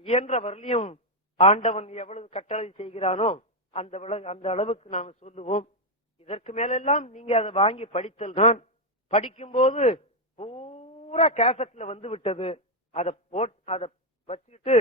இயன்றவரையும் ஆண்டவன் எவ்வளவு கட்டளை செய்கிறானோ அந்த அளவுக்கு நாம சொல்லுவோம். இதற்கு மேலெல்லாம் நீங்க அதை வாங்கி படித்தல் தான். படிக்கும் போது பூரா கேசட்ல வந்து விட்டது. அதை வச்சுக்கிட்டு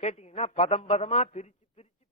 கேட்டீங்கன்னா பதம் பதமா பிரிச்சு பிரிச்சு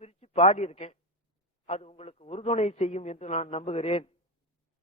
பிரிச்சு பாடி இருக்கேன். அது உங்களுக்கு உறுதுணை செய்யும் என்று நான் நம்புகிறேன்.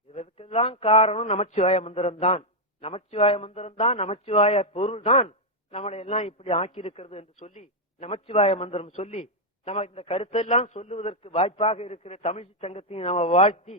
இதற்கெல்லாம் காரணம் நமச்சிவாய மந்திரம் தான். நமச்சிவாய மந்திரம் தான், நமச்சிவாய பொருள் தான் நம்மளை எல்லாம் இப்படி ஆக்கியிருக்கிறது என்று சொல்லி நமச்சிவாய மந்திரம் சொல்லி நம்ம இந்த கருத்தெல்லாம் சொல்லுவதற்கு வாய்ப்பாக இருக்கிற தமிழ் சங்கத்தையும் நாம வாழ்த்தி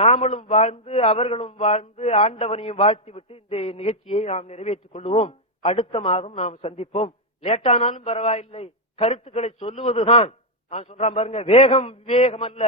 நாமளும் வாழ்ந்து அவர்களும் வாழ்ந்து ஆண்டவனையும் வாழ்த்தி விட்டு இந்த நிகழ்ச்சியை நாம் நிறைவேற்றிக் கொள்வோம். அடுத்த மாதம் நாம் சந்திப்போம். லேட்டானாலும் பரவாயில்லை, கருத்துக்களை சொல்லுவதுதான். நான் சொல்றான் பாருங்க, வேகம் விவேகம் அல்ல,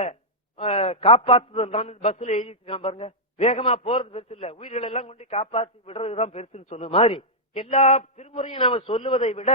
காப்பாற்றுதல் தான். பஸ்ல எழுதிட்டு பாருங்க, வேகமா போறது பெருசு இல்ல, உயிர்கள் எல்லாம் கொண்டு காப்பாற்றி விடுறதுதான் பெருசுன்னு சொன்ன மாதிரி எல்லா திருமுறையும் நாம சொல்லுவதை விட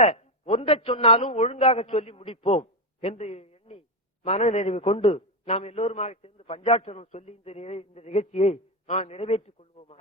ஒன்றை சொன்னாலும் ஒழுங்காக சொல்லி முடிப்போம் என்று எண்ணி மன நிறைவு கொண்டு நாம் எல்லோருமாக சேர்ந்து பஞ்சாட்சரம் சொல்லி இந்த நிகழ்ச்சியை நான் நிறைவேற்றிக் கொள்வோமா.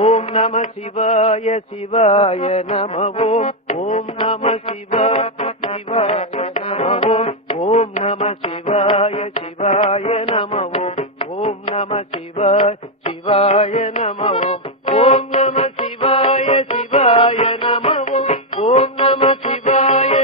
ஓம் நம சிவாய சிவாய நம ஓம். ஓம் நம சிவாய சிவாய நம ஓம். ஓம் நம சிவாய சிவாய நம ஓம். ஓம் நம சிவாய சிவாய நம ஓம். ஓம் நம சிவாய சிவாய நம ஓம். ஓம் நம சிவாய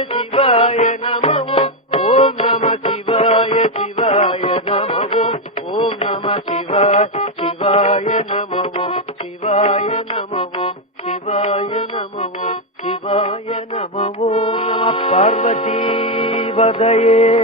ததையே